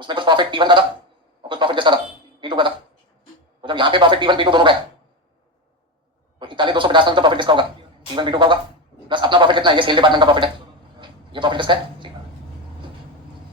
उसमें कुछ प्रॉफिट P1 का था और कुछ प्रॉफिट किसका था? P2 का था। तो जब यहाँ पे प्रॉफिट P1 P2 दोनों का है 250 में तो प्रॉफिट किसका होगा? P1 P2 का होगा प्लस अपना प्रॉफिट कितना है? ये सेल डिपार्टमेंट का प्रॉफिट है, ये प्रॉफिट किसका है? ठीक है।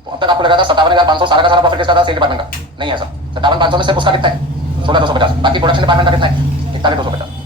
तो अब तक आपको लगा था 57,500 सारा का सारा प्रॉफिट किसका था? सेल डिपार्टमेंट का। नहीं है सर, 57,500 में सिर्फ उसका कितना है? 16,250। बाकी प्रोडक्शन डिपार्टमेंट का कितना है? 41,250।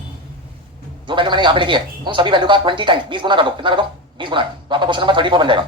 जो वैल्यू मैंने यहाँ पे लिखी है उन सभी वैल्यू का 20 टाइम्स 20 गुना कर दो। कितना कर दो? 20 गुना। तो आपका क्वेश्चन नंबर 34 बन जाएगा।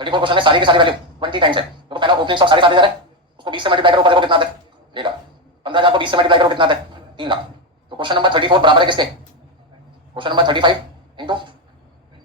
34 क्वेश्चन है, सारी की सारी वैल्यू 20 टाइम्स है। तो पहला ओपनिंग स्टॉक 7,500 है, उसको 20 से मल्टीप्लाई करो, देखो कितना आता है? 1 लाख। 15,000 को 20 से मल्टीप्लाई करो, कितना आता है? 3 लाख। तो क्वेश्चन नंबर 34 बराबर है किसके? Question number 35 into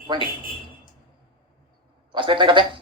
20। तो ऐसे इतने करते हैं।